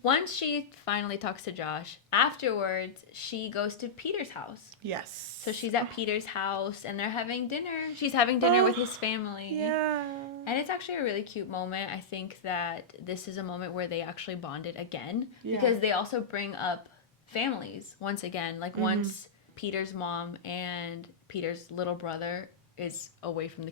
Once she finally talks to Josh, afterwards, she goes to Peter's house. Yes. So she's at Peter's house, and they're having dinner. She's having dinner with his family. Yeah. And it's actually a really cute moment. I think that this is a moment where they actually bonded again. Yeah. Because they also bring up families once again. Like, once Peter's mom and Peter's little brother is away from the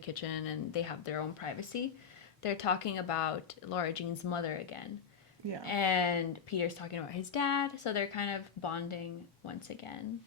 kitchen and they have their own privacy, they're talking about Lara Jean's mother again. Yeah. And Peter's talking about his dad, so they're kind of bonding once again.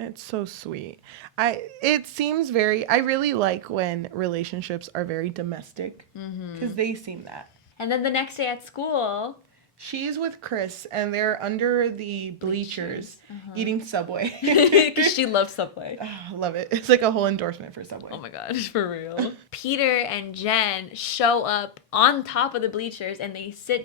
It's so sweet. It seems very... I really like when relationships are very domestic, because they seem that. And then the next day at school... She's with Chris, and they're under the bleachers eating Subway. Because she loves Subway. Oh, I love it. It's like a whole endorsement for Subway. Oh my gosh, for real. Peter and Jen show up on top of the bleachers, and they sit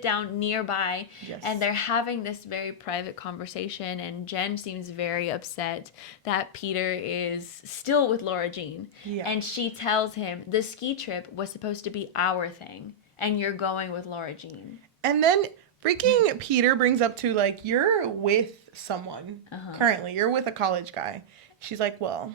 down nearby. Yes. And they're having this very private conversation, and Jen seems very upset that Peter is still with Lara Jean. Yeah. And she tells him the ski trip was supposed to be our thing, and you're going with Lara Jean. And then... freaking Peter brings up to, like, you're with someone currently. You're with a college guy. She's like, well...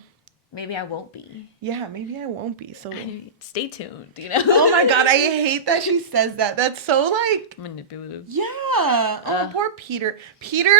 maybe I won't be. Yeah, maybe I won't be. So stay tuned, you know? Oh my god, I hate that she says that. That's so, like... manipulative. Yeah. Oh, poor Peter. Peter...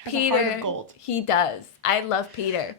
has a heart of gold. He does. I love Peter.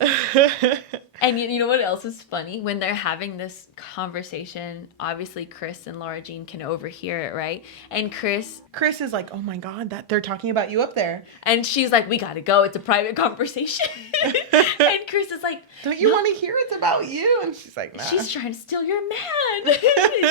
And you know what else is funny? When they're having this conversation, obviously Chris and Lara Jean can overhear it, right? And Chris is like, oh my god, that they're talking about you up there. And she's like, we gotta go. It's a private conversation. And Chris is like, don't you want to hear it's about you? And she's like, nah. She's trying to steal your man.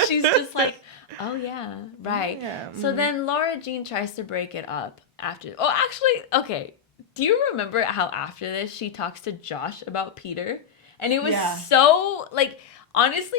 She's just like, oh yeah, right. Yeah. So then Lara Jean tries to break it up after. Oh, actually, okay. Do you remember how after this she talks to Josh about Peter? And it was so, like, honestly,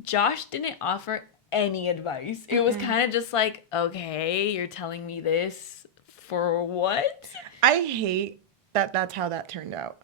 Josh didn't offer any advice. It was kind of just like, okay, you're telling me this for what? I hate that that's how that turned out.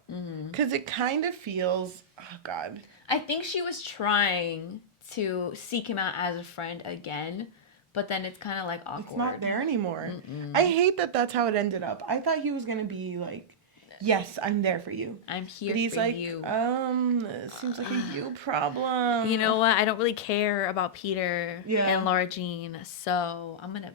Because it kind of feels, oh God. I think she was trying to seek him out as a friend again. But then it's kind of like awkward. It's not there anymore. I hate that that's how it ended up. I thought he was going to be like, yes, I'm there for you. I'm here but he's for like, you. It seems like a you problem. You know what? I don't really care about Peter and Lara Jean, so I'm going to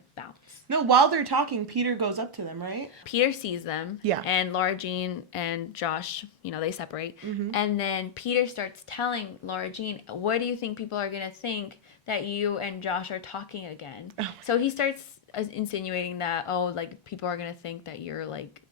bounce. No, while they're talking, Peter goes up to them, right? Peter sees them. Yeah. And Lara Jean and Josh, they separate. And then Peter starts telling Lara Jean, what do you think people are going to think that you and Josh are talking again? So he starts insinuating that, like, people are going to think that you're, like,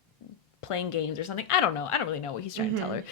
playing games or something. I don't know. I don't really know what he's trying to tell her.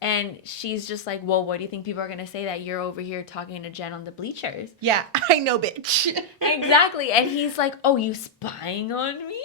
And she's just like, well, what do you think people are going to say that you're over here talking to Jen on the bleachers? Yeah, I know, bitch. Exactly. And he's like, oh, you spying on me?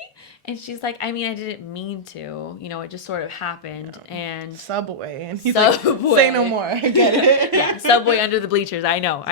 And she's like, I mean, I didn't mean to. You know, it just sort of happened. And Subway. And he's Subway. like, say no more. I get it. Yeah, Subway under the bleachers. I know.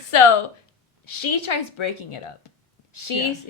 So she tries breaking it up.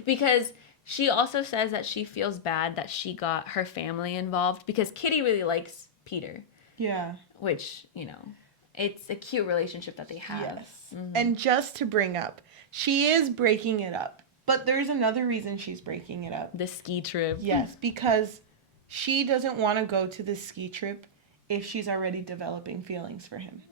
Because she also says that she feels bad that she got her family involved because Kitty really likes Peter. Yeah. Which, you know, it's a cute relationship that they have. Yes. Mm-hmm. And just to bring up, she is breaking it up. But there's another reason she's breaking it up. The ski trip. Yes, because she doesn't want to go to the ski trip if she's already developing feelings for him.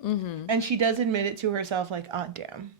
Mm-hmm. And she does admit it to herself, like, ah, damn.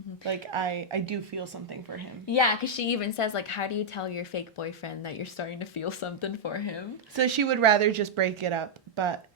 Mm-hmm. Like, I do feel something for him. Yeah, because she even says, like, how do you tell your fake boyfriend that you're starting to feel something for him? So she would rather just break it up, but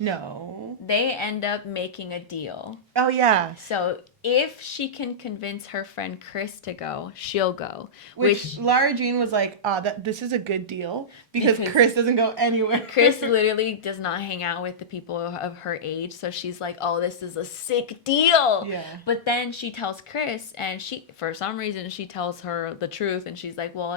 no. They end up making a deal. Oh, yeah. So if she can convince her friend Chris to go, she'll go. Which Lara Jean was like, this is a good deal because Chris doesn't go anywhere. Chris literally does not hang out with the people of her age. So she's like, oh, this is a sick deal. Yeah. But then she tells Chris, and for some reason, she tells her the truth. And she's like, well,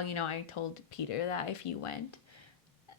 you know, I told Peter that if you went,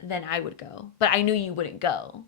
then I would go. But I knew you wouldn't go.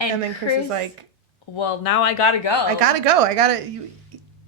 And then Chris is like, well, now I gotta go.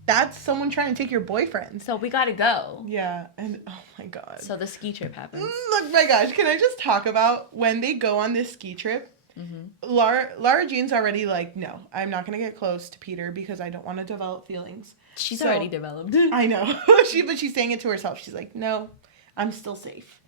That's someone trying to take your boyfriend. So we gotta go. Yeah. And oh my God. So the ski trip happens. Look, my gosh. Can I just talk about when they go on this ski trip? Mm-hmm. Lara Jean's already like, no, I'm not going to get close to Peter because I don't want to develop feelings. She's already developed. I know. But she's saying it to herself. She's like, no, I'm still safe.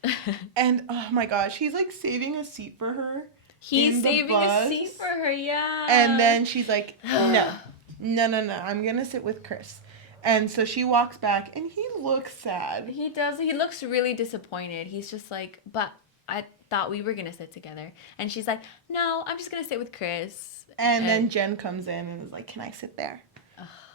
And oh my gosh, he's like saving a seat for her. He's saving a seat for her, yeah. And then she's like, no, I'm going to sit with Chris. And so she walks back, and he looks sad. He does. He looks really disappointed. He's just like, but I thought we were going to sit together. And she's like, no, I'm just going to sit with Chris. And then Jen comes in and is like, can I sit there?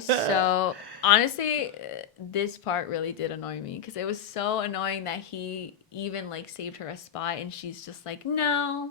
So, honestly, this part really did annoy me because it was so annoying that he even like saved her a spot and she's just like, no.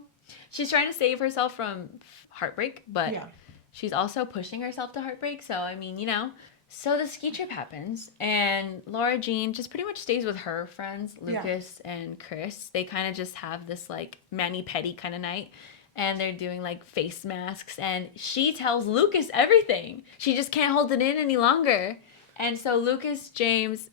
She's trying to save herself from heartbreak, but she's also pushing herself to heartbreak. So, I mean, you know. So the ski trip happens and Lara Jean just pretty much stays with her friends, Lucas and Chris. They kind of just have this like mani-pedi kind of night. And they're doing like face masks and she tells Lucas everything. She just can't hold it in any longer. And so Lucas James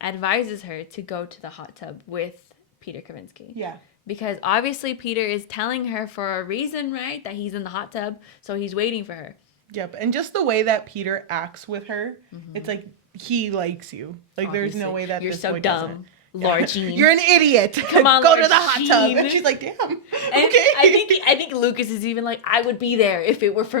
advises her to go to the hot tub with Peter Kavinsky. Yeah. Because obviously Peter is telling her for a reason, right? That he's in the hot tub. So he's waiting for her. Yep. And just the way that Peter acts with her, it's like he likes you. Like obviously. There's no way that you're this so boy dumb. Doesn't. Lara Jean. You're an idiot. Come on, go Lara to the hot tub. Jean. And she's like, damn. And okay. I think Lucas is even like, I would be there if it were for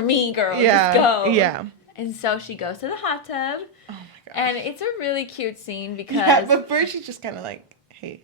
me, girl. Just go. Yeah. And so she goes to the hot tub. Oh my gosh. And it's a really cute scene because... Yeah, but first she's just kind of like, hey.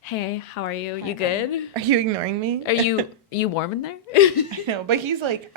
Hey, how are you? You good? Are you ignoring me? Are you warm in there? I know, but he's like,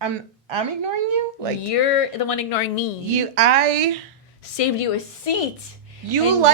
I'm ignoring you? Like you're the one ignoring me. I saved you a seat. You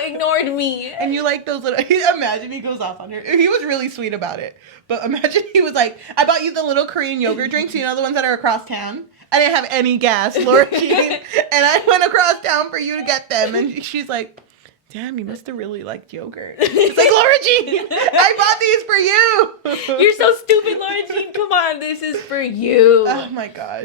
ignored me. And you like those little... Imagine he goes off on her. He was really sweet about it. But imagine he was like, I bought you the little Korean yogurt drinks, you know, the ones that are across town. I didn't have any gas, Lara Jean. And I went across town for you to get them. And she's like, damn, you must have really liked yogurt. It's like, Lara Jean, I bought these for you. You're so stupid, Lara Jean. Come on, this is for you. Oh my gosh.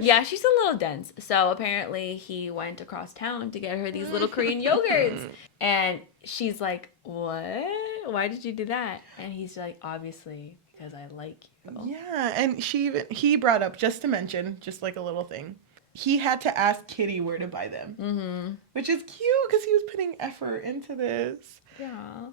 Yeah, she's a little dense. So apparently he went across town to get her these little Korean yogurts. And she's like, what? Why did you do that? And he's like, obviously, because I like you. Yeah, and he brought up, just to mention, just like a little thing, he had to ask Kitty where to buy them. Mm-hmm. Which is cute because he was putting effort into this. Yeah.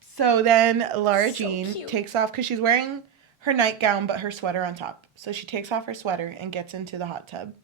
So then Lara Jean takes off because she's wearing her nightgown but her sweater on top. So she takes off her sweater and gets into the hot tub.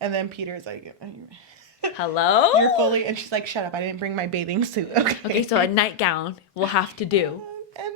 And then Peter's like, hello? You're fully... And she's like, shut up. I didn't bring my bathing suit. Okay, so a nightgown will have to do. And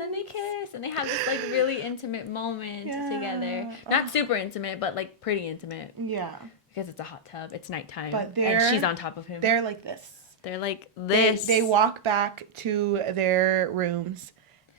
then they kiss. And they have this like really intimate moment together. Not super intimate, but like pretty intimate. Yeah. Because it's a hot tub. It's nighttime. And she's on top of him. They're like this. They're like this. They walk back to their rooms.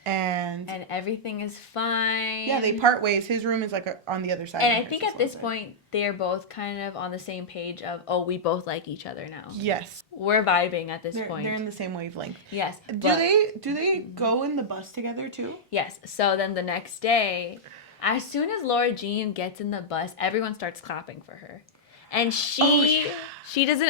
And everything is fine. Yeah, they part ways. His room is like on the other side. And I think at this point, they're both kind of on the same page of, oh, we both like each other now. Yes. We're vibing at this point. They're in the same wavelength. Yes. Do they go in the bus together too? Yes. So then the next day, as soon as Lara Jean gets in the bus, everyone starts clapping for her. And she doesn't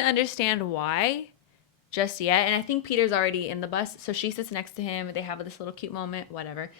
understand why just yet. And I think Peter's already in the bus. So she sits next to him. They have this little cute moment, whatever.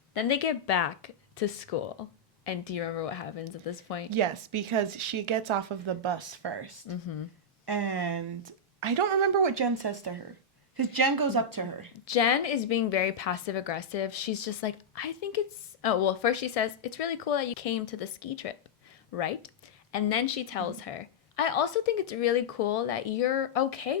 Then they get back to school. And do you remember what happens at this point? Yes, because she gets off of the bus first. Mm-hmm. And I don't remember what Jen says to her. Because Jen goes up to her. Jen is being very passive aggressive. She's just like, I think it's... Oh, well, first she says, it's really cool that you came to the ski trip, right? And then she tells her, I also think it's really cool that you're okay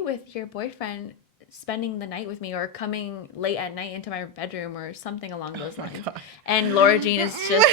with your boyfriend spending the night with me or coming late at night into my bedroom or something along those lines. And Lara Jean is just...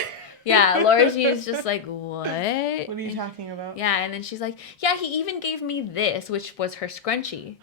Yeah, Lara Jean is just like, what? What are you talking about? Yeah, and then she's like, yeah, he even gave me this, which was her scrunchie.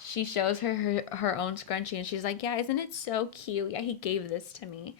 She shows her own scrunchie, and she's like, yeah, isn't it so cute? Yeah, he gave this to me.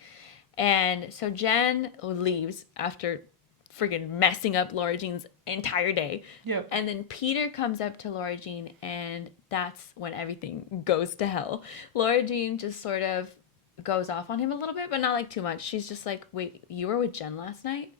And so Jen leaves after freaking messing up Lara Jean's entire day. Yep. And then Peter comes up to Lara Jean, and that's when everything goes to hell. Lara Jean just sort of goes off on him a little bit, but not like too much. She's just like, wait, you were with Jen last night?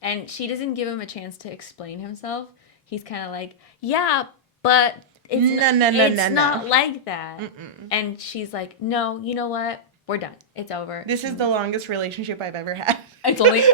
And she doesn't give him a chance to explain himself. He's kind of like, yeah, but it's not like that. Mm-mm. And she's like, no, you know what? We're done. It's over. This is the longest relationship I've ever had. It's only a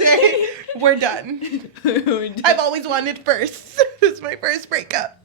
day. We're done. I've always wanted first. This is my first breakup.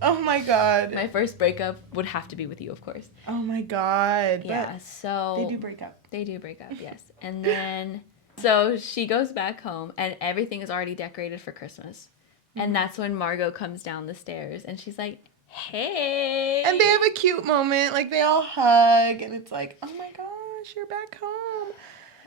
Oh my god. My first breakup would have to be with you, of course. Oh my god. Yeah, so... They do break up. They do break up, yes. And then... So she goes back home, and everything is already decorated for Christmas. Mm-hmm. And that's when Margot comes down the stairs, and she's like, hey. And they have a cute moment. Like, they all hug, and it's like, oh my gosh, you're back home.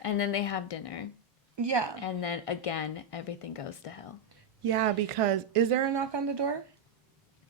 And then they have dinner. Yeah. And then, again, everything goes to hell. Yeah, because... Is there a knock on the door?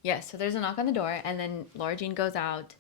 Yes, so there's a knock on the door, and then Lara Jean goes out,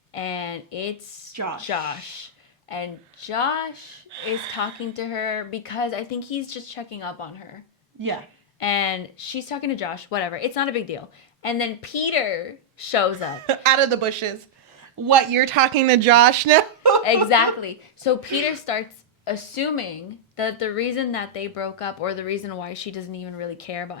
and it's Josh. And Josh is talking to her because I think he's just checking up on her. Yeah. And she's talking to Josh, whatever. It's not a big deal. And then Peter shows up. Out of the bushes. What, you're talking to Josh now? Exactly. So Peter starts assuming that the reason that they broke up or the reason why she doesn't even really care about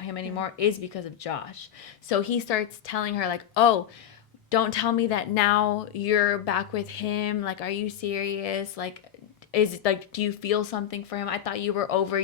him anymore is because of Josh. So he starts telling her like, oh, don't tell me that now you're back with him. Like, are you serious? Like, do you feel something for him? I thought you were over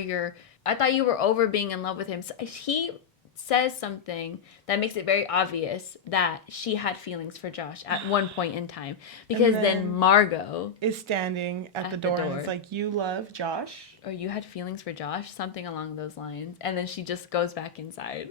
being in love with him. So he says something that makes it very obvious that she had feelings for Josh at one point in time. Because then Margot is standing at the door and it's like, you love Josh? Or you had feelings for Josh? Something along those lines. And then she just goes back inside.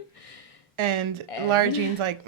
And Lara Jean's like,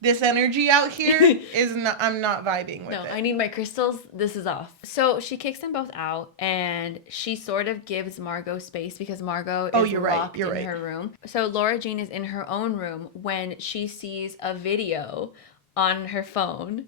this energy out here is not, I'm not vibing with it. No, I need my crystals. This is off. So she kicks them both out, and she sort of gives Margot space because Margot is locked in her room. So Lara Jean is in her own room when she sees a video on her phone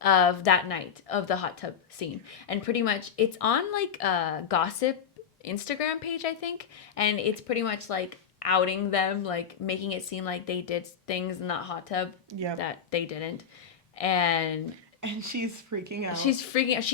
of that night of the hot tub scene. And pretty much it's on like a gossip Instagram page, I think. And it's pretty much like outing them, like making it seem like they did things in that hot tub that they didn't. And she's freaking out. She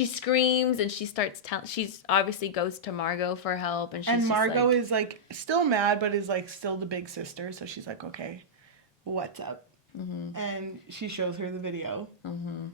screams and she starts she's obviously goes to Margot for help, and Margot is like still mad but is like still the big sister, so she's like, okay, what's up? Mm-hmm. And she shows her the video. Mm-hmm.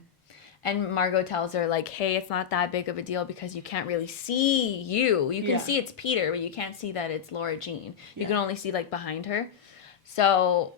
And Margot tells her, like, hey, it's not that big of a deal because you can't really see you. You can see it's Peter, but you can't see that it's Lara Jean. You can only see, like, behind her. So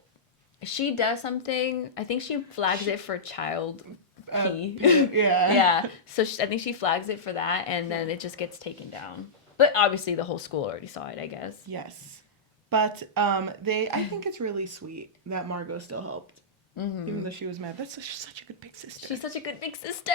she does something. I think she flags it for child pee. Yeah. So I think she flags it for that, and then it just gets taken down. But obviously the whole school already saw it, I guess. Yes. But I think it's really sweet that Margot still helped. Mm-hmm. Even though she was mad. That's such a good big sister. She's such a good big sister.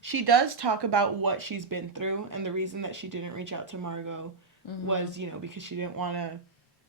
She does talk about what she's been through, and the reason that she didn't reach out to Margot was, because she didn't want to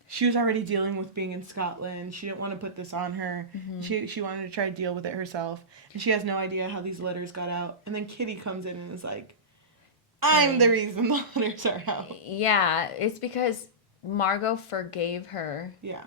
she was already dealing with being in Scotland. She didn't want to put this on her. Mm-hmm. She wanted to try to deal with it herself. And she has no idea how these letters got out. And then Kitty comes in and is like, I'm the reason the letters are out. Yeah, it's because Margot forgave her. Yeah.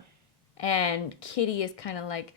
And Kitty is kind of like,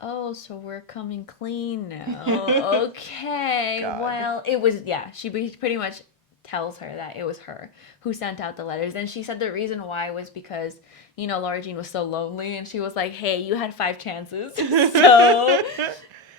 oh, so we're coming clean now. Okay. God. Well, it was, yeah, she pretty much tells her that it was her who sent out the letters. And she said the reason why was because, you know, Lara Jean was so lonely. And she was like, hey, you had 5 chances. So,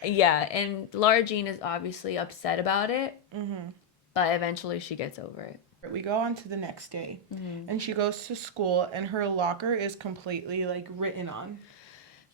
yeah. And Lara Jean is obviously upset about it. Mm-hmm. But eventually she gets over it. We go on to the next day. Mm-hmm. And she goes to school. And her locker is completely, like, written on.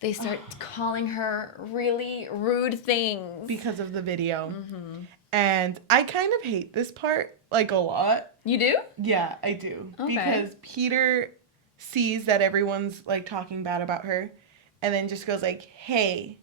They start calling her really rude things. Because of the video. Mm-hmm. And I kind of hate this part, like, a lot. You do? Yeah, I do. Okay. Because Peter sees that everyone's, like, talking bad about her. And then just goes, like, hey,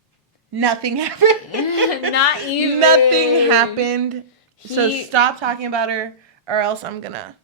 nothing happened. Not even. Nothing happened. So stop talking about her or else I'm going to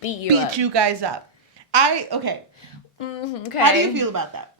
beat you guys up. Okay. Okay. How do you feel about that?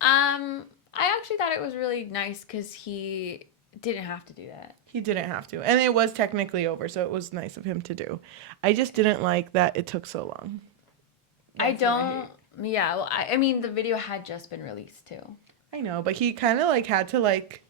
I actually thought it was really nice because he didn't have to do that. He didn't have to. And it was technically over, so it was nice of him to do. I just didn't like that it took so long. Yeah, well, I mean, the video had just been released, too. I know, but he kind of, like, had to, like,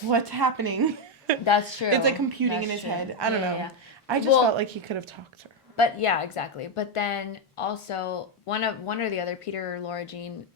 what's happening? That's true. It's, like, computing in his head. I don't know. Yeah. I just felt like he could have talked to her. But, yeah, exactly. But then, also, one or the other, Peter or Lara Jean,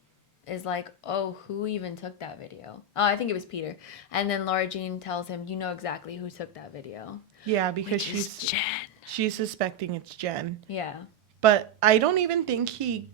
is like, oh, who even took that video? Oh, I think it was Peter. And then Lara Jean tells him, you know exactly who took that video. Yeah, because she's suspecting it's Jen. Yeah. But I don't even think he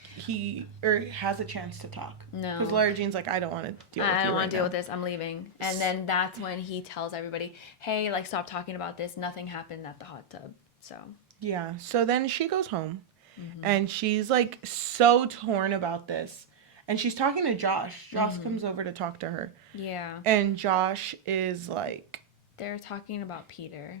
has a chance to talk. No. Because Lara Jean's like, I don't want to deal with you. I don't want to deal with this. I'm leaving. And then that's when he tells everybody, hey, like, stop talking about this. Nothing happened at the hot tub. So. Yeah. So then she goes home. Mm-hmm. And she's, like, so torn about this. And she's talking to Josh. Josh comes over to talk to her. Yeah. And Josh is like... They're talking about Peter.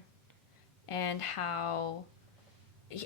And how...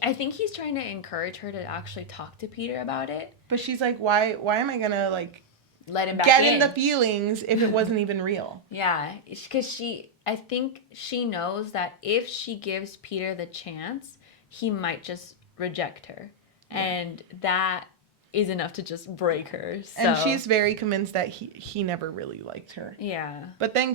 I think he's trying to encourage her to actually talk to Peter about it. But she's like, why am I going to, like... Let him back get in the feelings if it wasn't even real? Yeah. Because I think she knows that if she gives Peter the chance, he might just reject her. Yeah. And that... is enough to just break her. So. And she's very convinced that he never really liked her. Yeah. But then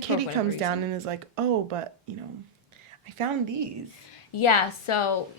Kitty comes down and is like, oh, but, you know, I found these. Yeah, so,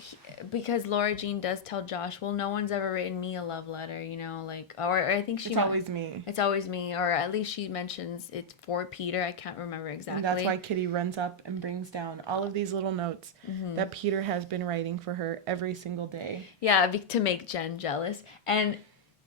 because Lara Jean does tell Josh, well, no one's ever written me a love letter, you know, like, or I think she... It's always me. It's always me, or at least she mentions it's for Peter. I can't remember exactly. And that's why Kitty runs up and brings down all of these little notes that Peter has been writing for her every single day. Yeah, to make Jen jealous. And...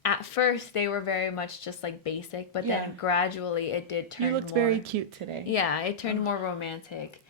at first, they were very much just, like, basic, but then gradually it did turn You looked very cute today. Yeah, it turned more romantic.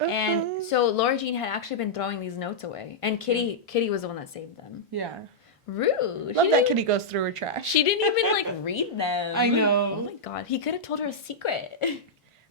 And so Lara Jean had actually been throwing these notes away. And Kitty was the one that saved them. Yeah. Rude. Love that Kitty goes through her trash. She didn't even, like, read them. I know. Oh, my God. He could have told her a secret.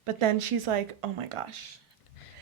But then she's like, oh, my gosh.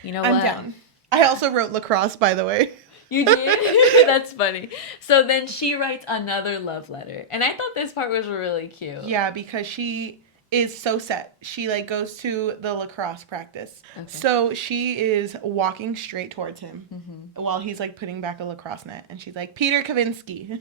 You know I'm what? down. I also wrote lacrosse, by the way. You did? That's funny. So then she writes another love letter. And I thought this part was really cute. Yeah, because she is so set. She, like, goes to the lacrosse practice. Okay. So she is walking straight towards him while he's, like, putting back a lacrosse net. And she's like, Peter Kavinsky,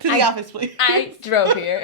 to the office, please. I drove here.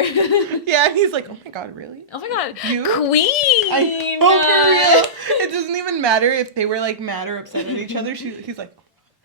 Yeah, and he's like, oh, my God, really? Oh, my God. You? Queen! I know, for real. It doesn't even matter if they were, like, mad or upset at each other. He's like...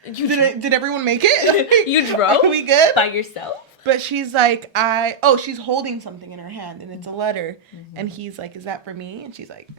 Did everyone make it? You drove? Are we good? By yourself? But she's like, she's holding something in her hand, and it's a letter. And he's like, is that for me? And she's like,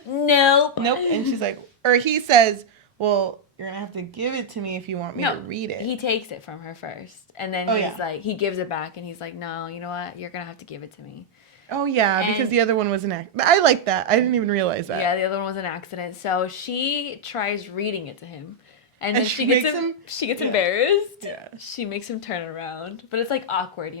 nope. And she's like, or he says, well, you're going to have to give it to me if you want me to read it. He takes it from her first. And then he's like, he gives it back, and he's like, no, you know what? You're going to have to give it to me. Oh, yeah, because the other one was an accident. I like that. I didn't even realize that. Yeah, the other one was an accident. So she tries reading it to him. And then she gets embarrassed. Yeah. She makes him turn around. But it's, like, awkward, you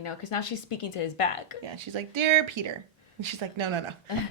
know, because now she's speaking to his back. Yeah, she's like, dear Peter. And she's like, no.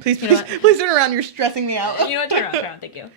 Please turn around. You're stressing me out. You know what? Turn around. Thank you.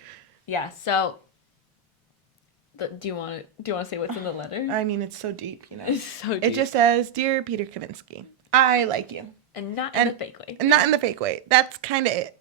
Yeah, so Do you want to say what's in the letter? I mean, it's so deep, you know. It's so deep. It just says, "Dear Peter Kavinsky, I like you." And not in the fake way. And not in the fake way. That's kind of it.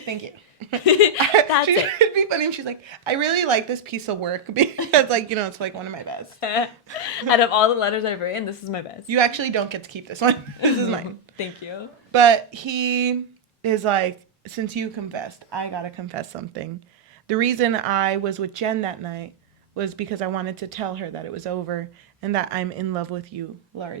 Thank you. That's it. It'd be funny if she's like, "I really like this piece of work because, like, you know, it's like one of my best." Out of all the letters I've written, this is my best. You actually don't get to keep this one. This is mine. Thank you. But he is like, since you confessed, I gotta confess something. The reason I was with Jen that night was because I wanted to tell her that it was over and that I'm in love with you, Lara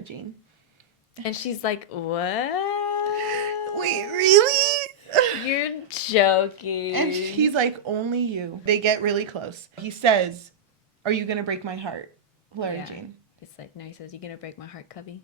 Jean. And she's like, what? Wait, really? You're joking. And he's like, only you. They get really close. He says, are you going to break my heart, Lara Jean? It's like, no, he says, you're going to break my heart, Cubby.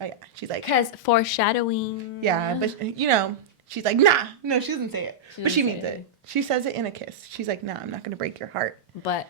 Oh, yeah. She's like. Because foreshadowing. Yeah, but, you know, she's like, nah. No, she doesn't say it. But she means it. She says it in a kiss. She's like, nah, I'm not going to break your heart. But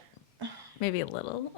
maybe a little.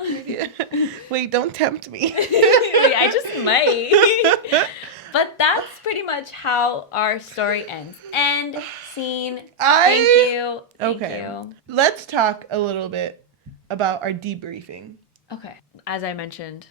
Wait, don't tempt me. Wait, I just might. But that's pretty much how our story ends. End scene. Thank you. Thank you. Let's talk a little bit about our debriefing. Okay. As I mentioned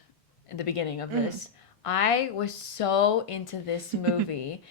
in the beginning of this, I was so into this movie.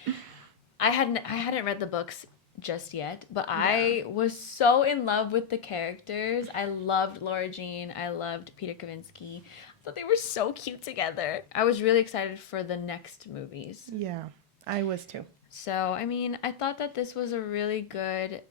I hadn't read the books just yet, but I was so in love with the characters. I loved Lara Jean. I loved Peter Kavinsky. I thought they were so cute together. I was really excited for the next movies. Yeah, I was too. So, I mean, I thought that this was a really good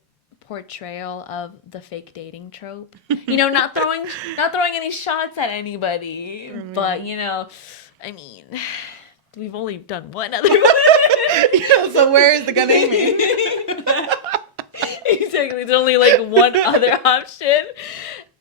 portrayal of the fake dating trope. You know, not throwing any shots at anybody, but you know, I mean, we've only done one other one. So where is the gun aiming? Exactly. There's only like one other option.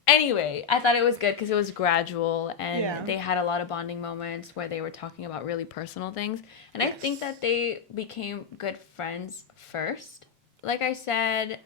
Anyway, I thought it was good because it was gradual and they had a lot of bonding moments where they were talking about really personal things. And I think that they became good friends first. Like I said,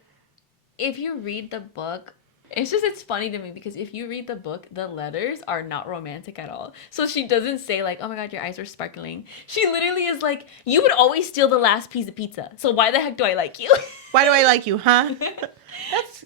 if you read the book, it's funny to me because if you read the book, the letters are not romantic at all. So she doesn't say like, oh my God, your eyes are sparkling. She literally is like, you would always steal the last piece of pizza. So why the heck do I like you? Why do I like you, huh?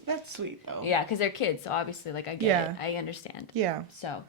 That's sweet though. Yeah, because they're kids. So obviously, like, I get it. I understand. Yeah. So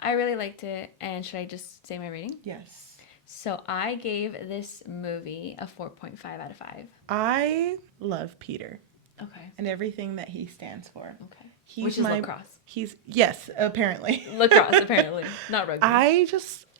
I really liked it. And should I just say my rating? Yes. So I gave this movie a 4.5 out of 5. I love Peter. Okay. And everything that he stands for. Okay. Which is lacrosse. Yes, apparently. Lacrosse, apparently. Not rugby.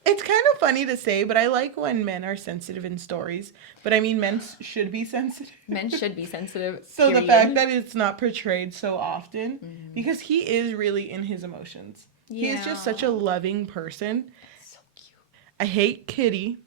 It's kind of funny to say, but I like when men are sensitive in stories. But I mean, men should be sensitive. Men should be sensitive. So the fact that it's not portrayed so often, because he is really in his emotions. Yeah. He's just such a loving person. So cute. I hate Kitty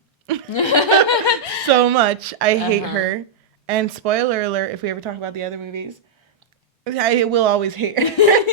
so much. I hate her. And spoiler alert, if we ever talk about the other movies, I will always hate her.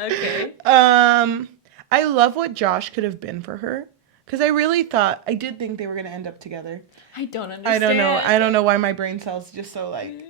Okay. I love what Josh could have been for her. Because I did think they were going to end up together. I don't understand. I don't know why my brain cells just so like,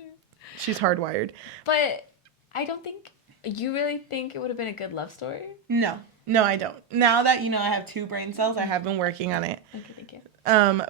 she's hardwired. But I don't think, you really think it would have been a good love story? No, I don't. Now that, you know, I have 2 brain cells, I have been working on it. Okay, thank you.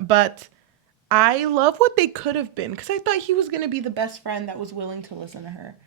But I love what they could have been. Because I thought he was going to be the best friend that was willing to listen to her.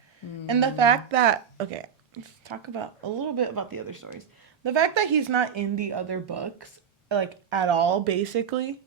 And the fact that, okay, let's talk about a little bit about the other stories. The fact that he's not in the other books, like, at all, basically,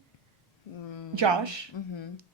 Josh,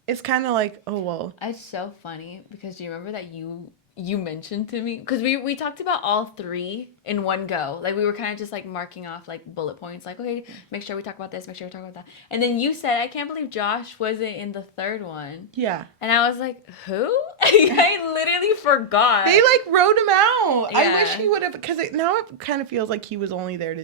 it's kind of like, oh, well. It's so funny, because do you remember that you mentioned to me? Because we talked about all 3 in one go. Like, we were kind of just, like, marking off, like, bullet points. Like, okay, make sure we talk about this, make sure we talk about that. And then you said, I can't believe Josh wasn't in the 3rd one. Yeah. And I was like, who? I literally forgot. They, like, wrote him out. Yeah. I wish he would have, because now it kind of feels like he was only there to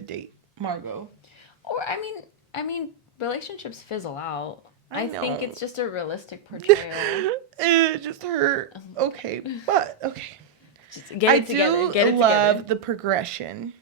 date Margot. Or, I mean, relationships fizzle out. I know. think it's just a realistic portrayal. It just hurt. Okay, but okay. Just get it together. Get it together. I love the progression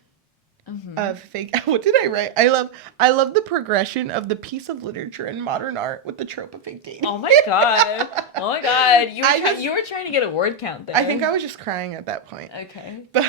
of fake. What did I write? I love the progression of the piece of literature and modern art with the trope of fake dating. Oh my god! Oh my god! You were trying to get a word count there. I think I was just crying at that point. Okay. But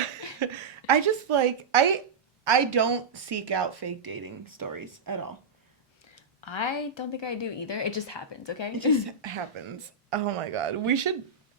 I just like I don't seek out fake dating stories at all. I don't think I do either. It just happens, okay? It just happens. Oh my god.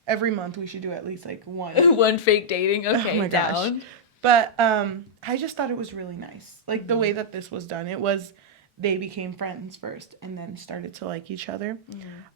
Every month we should do at least like one. One fake dating. Okay, oh my down. Gosh. But I just thought it was really nice. Like, the way that this was done. It was, they became friends first and then started to like each other.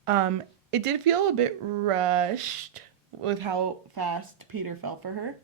It did feel a bit rushed with how fast Peter fell for her.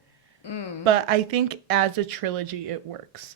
But I think as a trilogy, it works.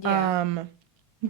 Yeah.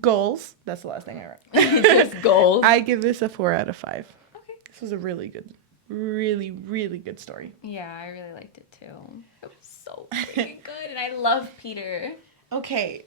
Goals. That's the last thing I wrote. Just goals. I give this a 4 out of 5. Okay. This was a really good, really, really good story. Yeah, I really liked it too. It was so freaking good, and I love Peter. Okay,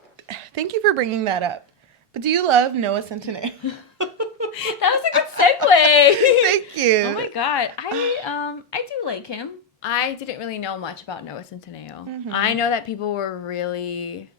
thank you for bringing that up. But do you love Noah Centineo? That was a good segue. Thank you. Oh my god, I do like him. I didn't really know much about Noah Centineo. I know that people were really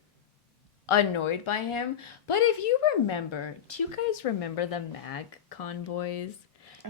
annoyed by him, but if you remember, do you guys remember the Mag Convoys?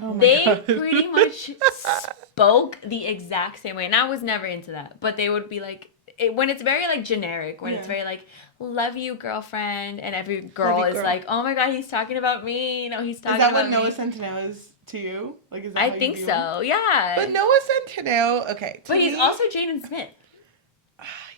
Oh my They God. pretty much spoke the exact same way, and I was never into that. But they would be like, when it's very like generic, when it's very like, love you, girlfriend, and every girl is like, oh my god, he's talking about me. You know, he's talking about me. Is that what Noah Centineo is to you? Like, is that I how think you so. Yeah. But Noah Centineo, okay. But he's also Jaden Smith.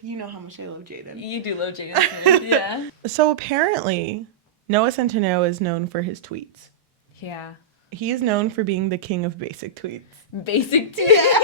You know how much I love Jaden. You do love Jaden Smith, yeah. So apparently, Noah Centineo is known for his tweets. Yeah. He is known for being the king of basic tweets. Basic tweets. Yeah.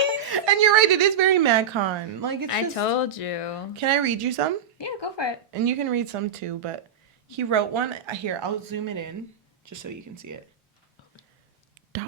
And you're right, it is very MagCon. Like, it's I just... told you. Can I read you some? Yeah, go for it. And you can read some too, but he wrote one. Here, I'll zoom it in just so you can see it.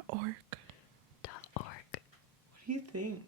.org. .org. What do you think?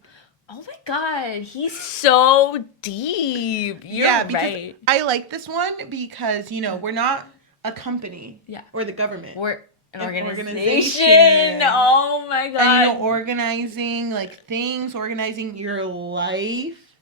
Oh my god, he's so deep. You're right. I like this one because, you know, we're not a company. Yeah. Or the government. We're an organization. organization. Oh my god. And, you know, organizing, like, things, organizing your life.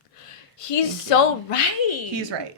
He's so right. He's right.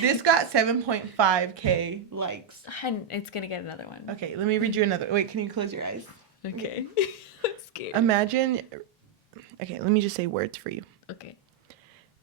This got 7.5K likes. And it's gonna get another one. Okay, let me read you another. Wait, can you close your eyes? Okay. I'm scared. Imagine... Okay, let me just say words for you. Okay.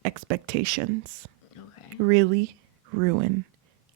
Expectations Okay. really ruin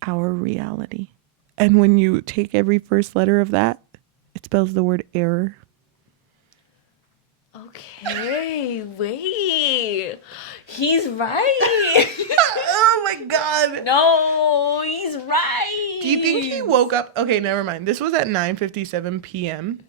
our reality. And when you take every first letter of that, it spells the word error. Okay, wait. He's right. Oh my god. No, he's right. Do you think he woke up? Okay, never mind. This was at 9:57 p.m.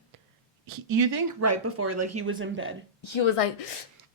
You think right before, like, he was in bed? He was like,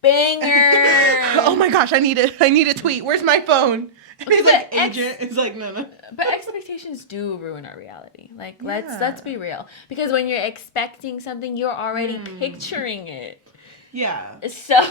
banger. Oh my gosh, I need a tweet. Where's my phone? And Okay, his like agent is like, no. But expectations do ruin our reality. Like, let's be real. Because when you're expecting something, you're already picturing it. Yeah. So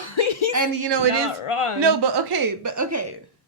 and you know it not is wrong. No, but okay.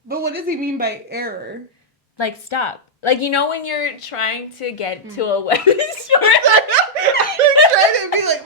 But what does he mean by error? Like, stop. Like, you know when you're trying to get to a web store? Trying to be like,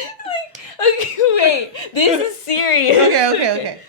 Like, okay, wait. This is serious. Okay.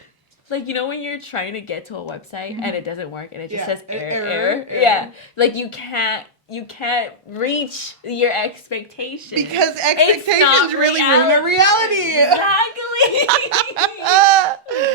Like, you know when you're trying to get to a website and it doesn't work and it just says error? Yeah. Like, you can't reach your expectations. Because expectations really ruin a reality. Exactly.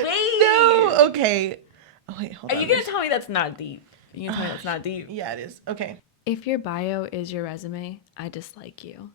Wait. No. Okay. Oh, wait, hold on. Are you going to tell me that's not deep? You gonna tell me that's not deep? Yeah, it is. Okay. If your bio is your resume, I dislike you.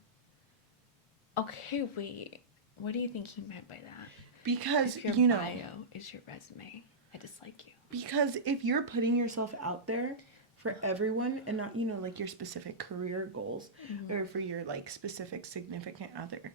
Okay, wait. What do you think he meant by that? Because, if your you know, bio is your resume, I dislike you. Because if you're putting yourself out there for everyone and not, you know, like your specific career goals or for your like specific significant other,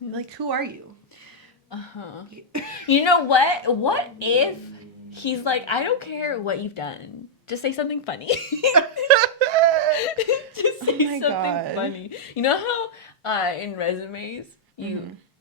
like, who are you? You know what? What if he's like, I don't care what you've done. Just say something funny. Just say something funny. You know how in resumes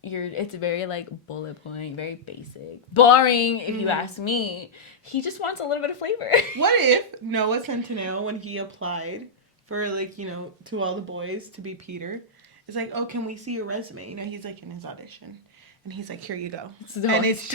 it's very like bullet point, very basic, boring. If you ask me, he just wants a little bit of flavor. What if Noah Centineo, when he applied for like, you know, to all the boys to be Peter, is like, oh, can we see your resume? You know, he's like in his audition, and he's like, here you go, and it's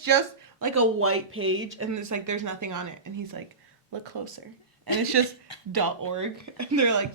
just like a white page, and it's like there's nothing on it, and he's like, look closer, and it's just .org, and they're like,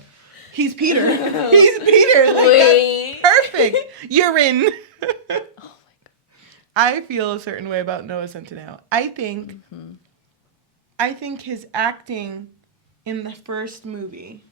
he's Peter. He's Peter. Like, wait. that's perfect. You're in. Oh my god. I feel a certain way about Noah Centineo. I think his acting in the first movie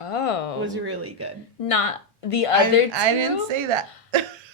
was really good. Not the other two? I didn't say that.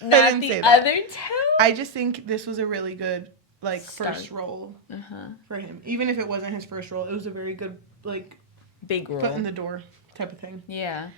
Not didn't the say that. other two? I just think this was a really good, like, Start. first role Uh-huh. for him. Even if it wasn't his first role, it was a very good, like, Big role. foot in the door type of thing. Yeah.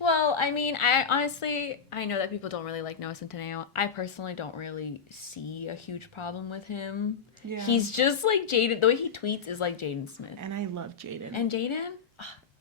Well, I mean, I know that people don't really like Noah Centineo. I personally don't really see a huge problem with him. Yeah. He's just like Jaden. The way he tweets is like Jaden Smith. And I love Jaden. And Jaden?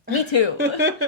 Me too.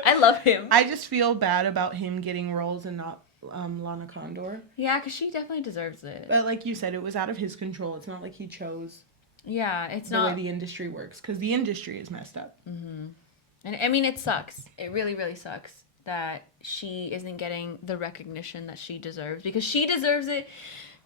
I love him. I just feel bad about him getting roles and not Lana Condor. Yeah, because she definitely deserves it. But like you said, it was out of his control. It's not like he chose Yeah, it's the not way the industry works, because the industry is messed up. Mm-hmm. And I mean, it sucks. It really, really sucks that she isn't getting the recognition that she deserves, because she deserves it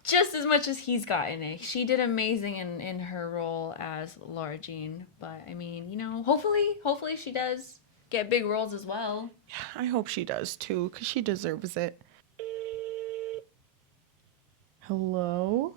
just as much as he's gotten it. She did amazing in her role as Lara Jean. But I mean, you know, hopefully she does get big roles as well. I hope she does too, because she deserves it. Hello?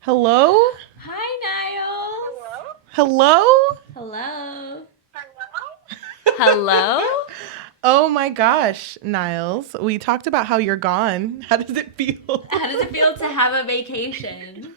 Hello? Hi, Niles. Hello? Hello. Hello. Oh my gosh, Niles. We talked about how you're gone. How does it feel? How does it feel to have a vacation?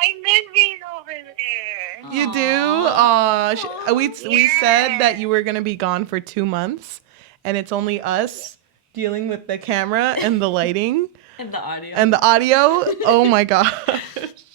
I miss being over there. You do? Aw. We said that you were going to be gone for 2 months, and it's only us dealing with the camera and the lighting. And the audio. And the audio. Oh my gosh.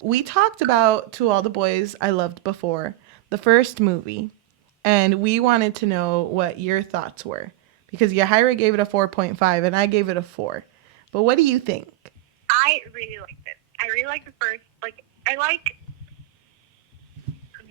We talked about To All the Boys I Loved Before, the first movie, and we wanted to know what your thoughts were, because Yajaira gave it a 4.5 and I gave it a 4. But what do you think? I really liked it. I really like the first, like, I like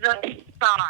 the thought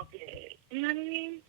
of it. You know what I mean?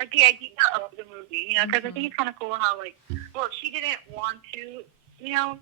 Like the idea of the movie, you know, because I think it's kind of cool how, like, well, she didn't want to, you know,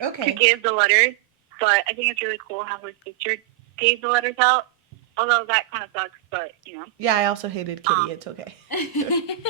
to give the letters, but I think it's really cool how her sister gave the letters out. Although that kind of sucks, but, you know. Yeah, I also hated Kitty. It's okay.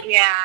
Yeah.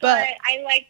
But I like,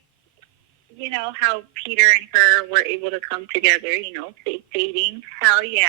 you know, how Peter and her were able to come together, you know, fake dating. Hell yeah.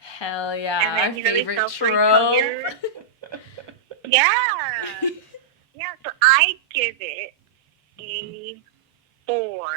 Hell yeah. And then, Our you know, they favorite fell for each trope. other. Yeah. Yeah, so I give it a 4.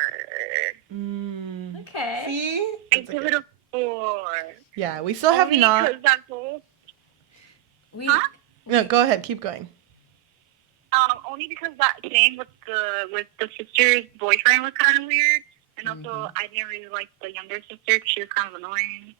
Okay. See? I give it a 4. Yeah, we still have Only not. because that whole, Huh? No, go ahead. Keep going. only because that thing with the sister's boyfriend was kind of weird. And also, I didn't really like the younger sister. She was kind of annoying.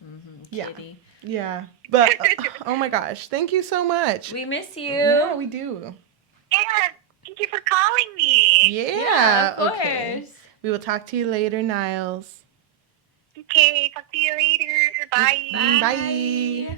Yeah. Kitty. Yeah. But, oh my gosh. Thank you so much. We miss you. Yeah, we do. Yeah, thank you for calling me. Yeah. of Okay. course. We will talk to you later, Niles. Okay, talk to you later. Bye. Bye.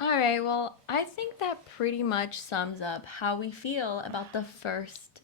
All right, well, I think that pretty much sums up how we feel about the first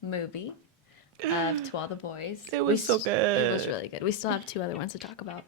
movie of To All the Boys. It was so good. It was really good. We still have 2 other ones to talk about.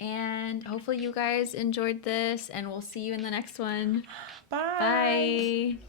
And hopefully you guys enjoyed this, and we'll see you in the next one. Bye. Bye.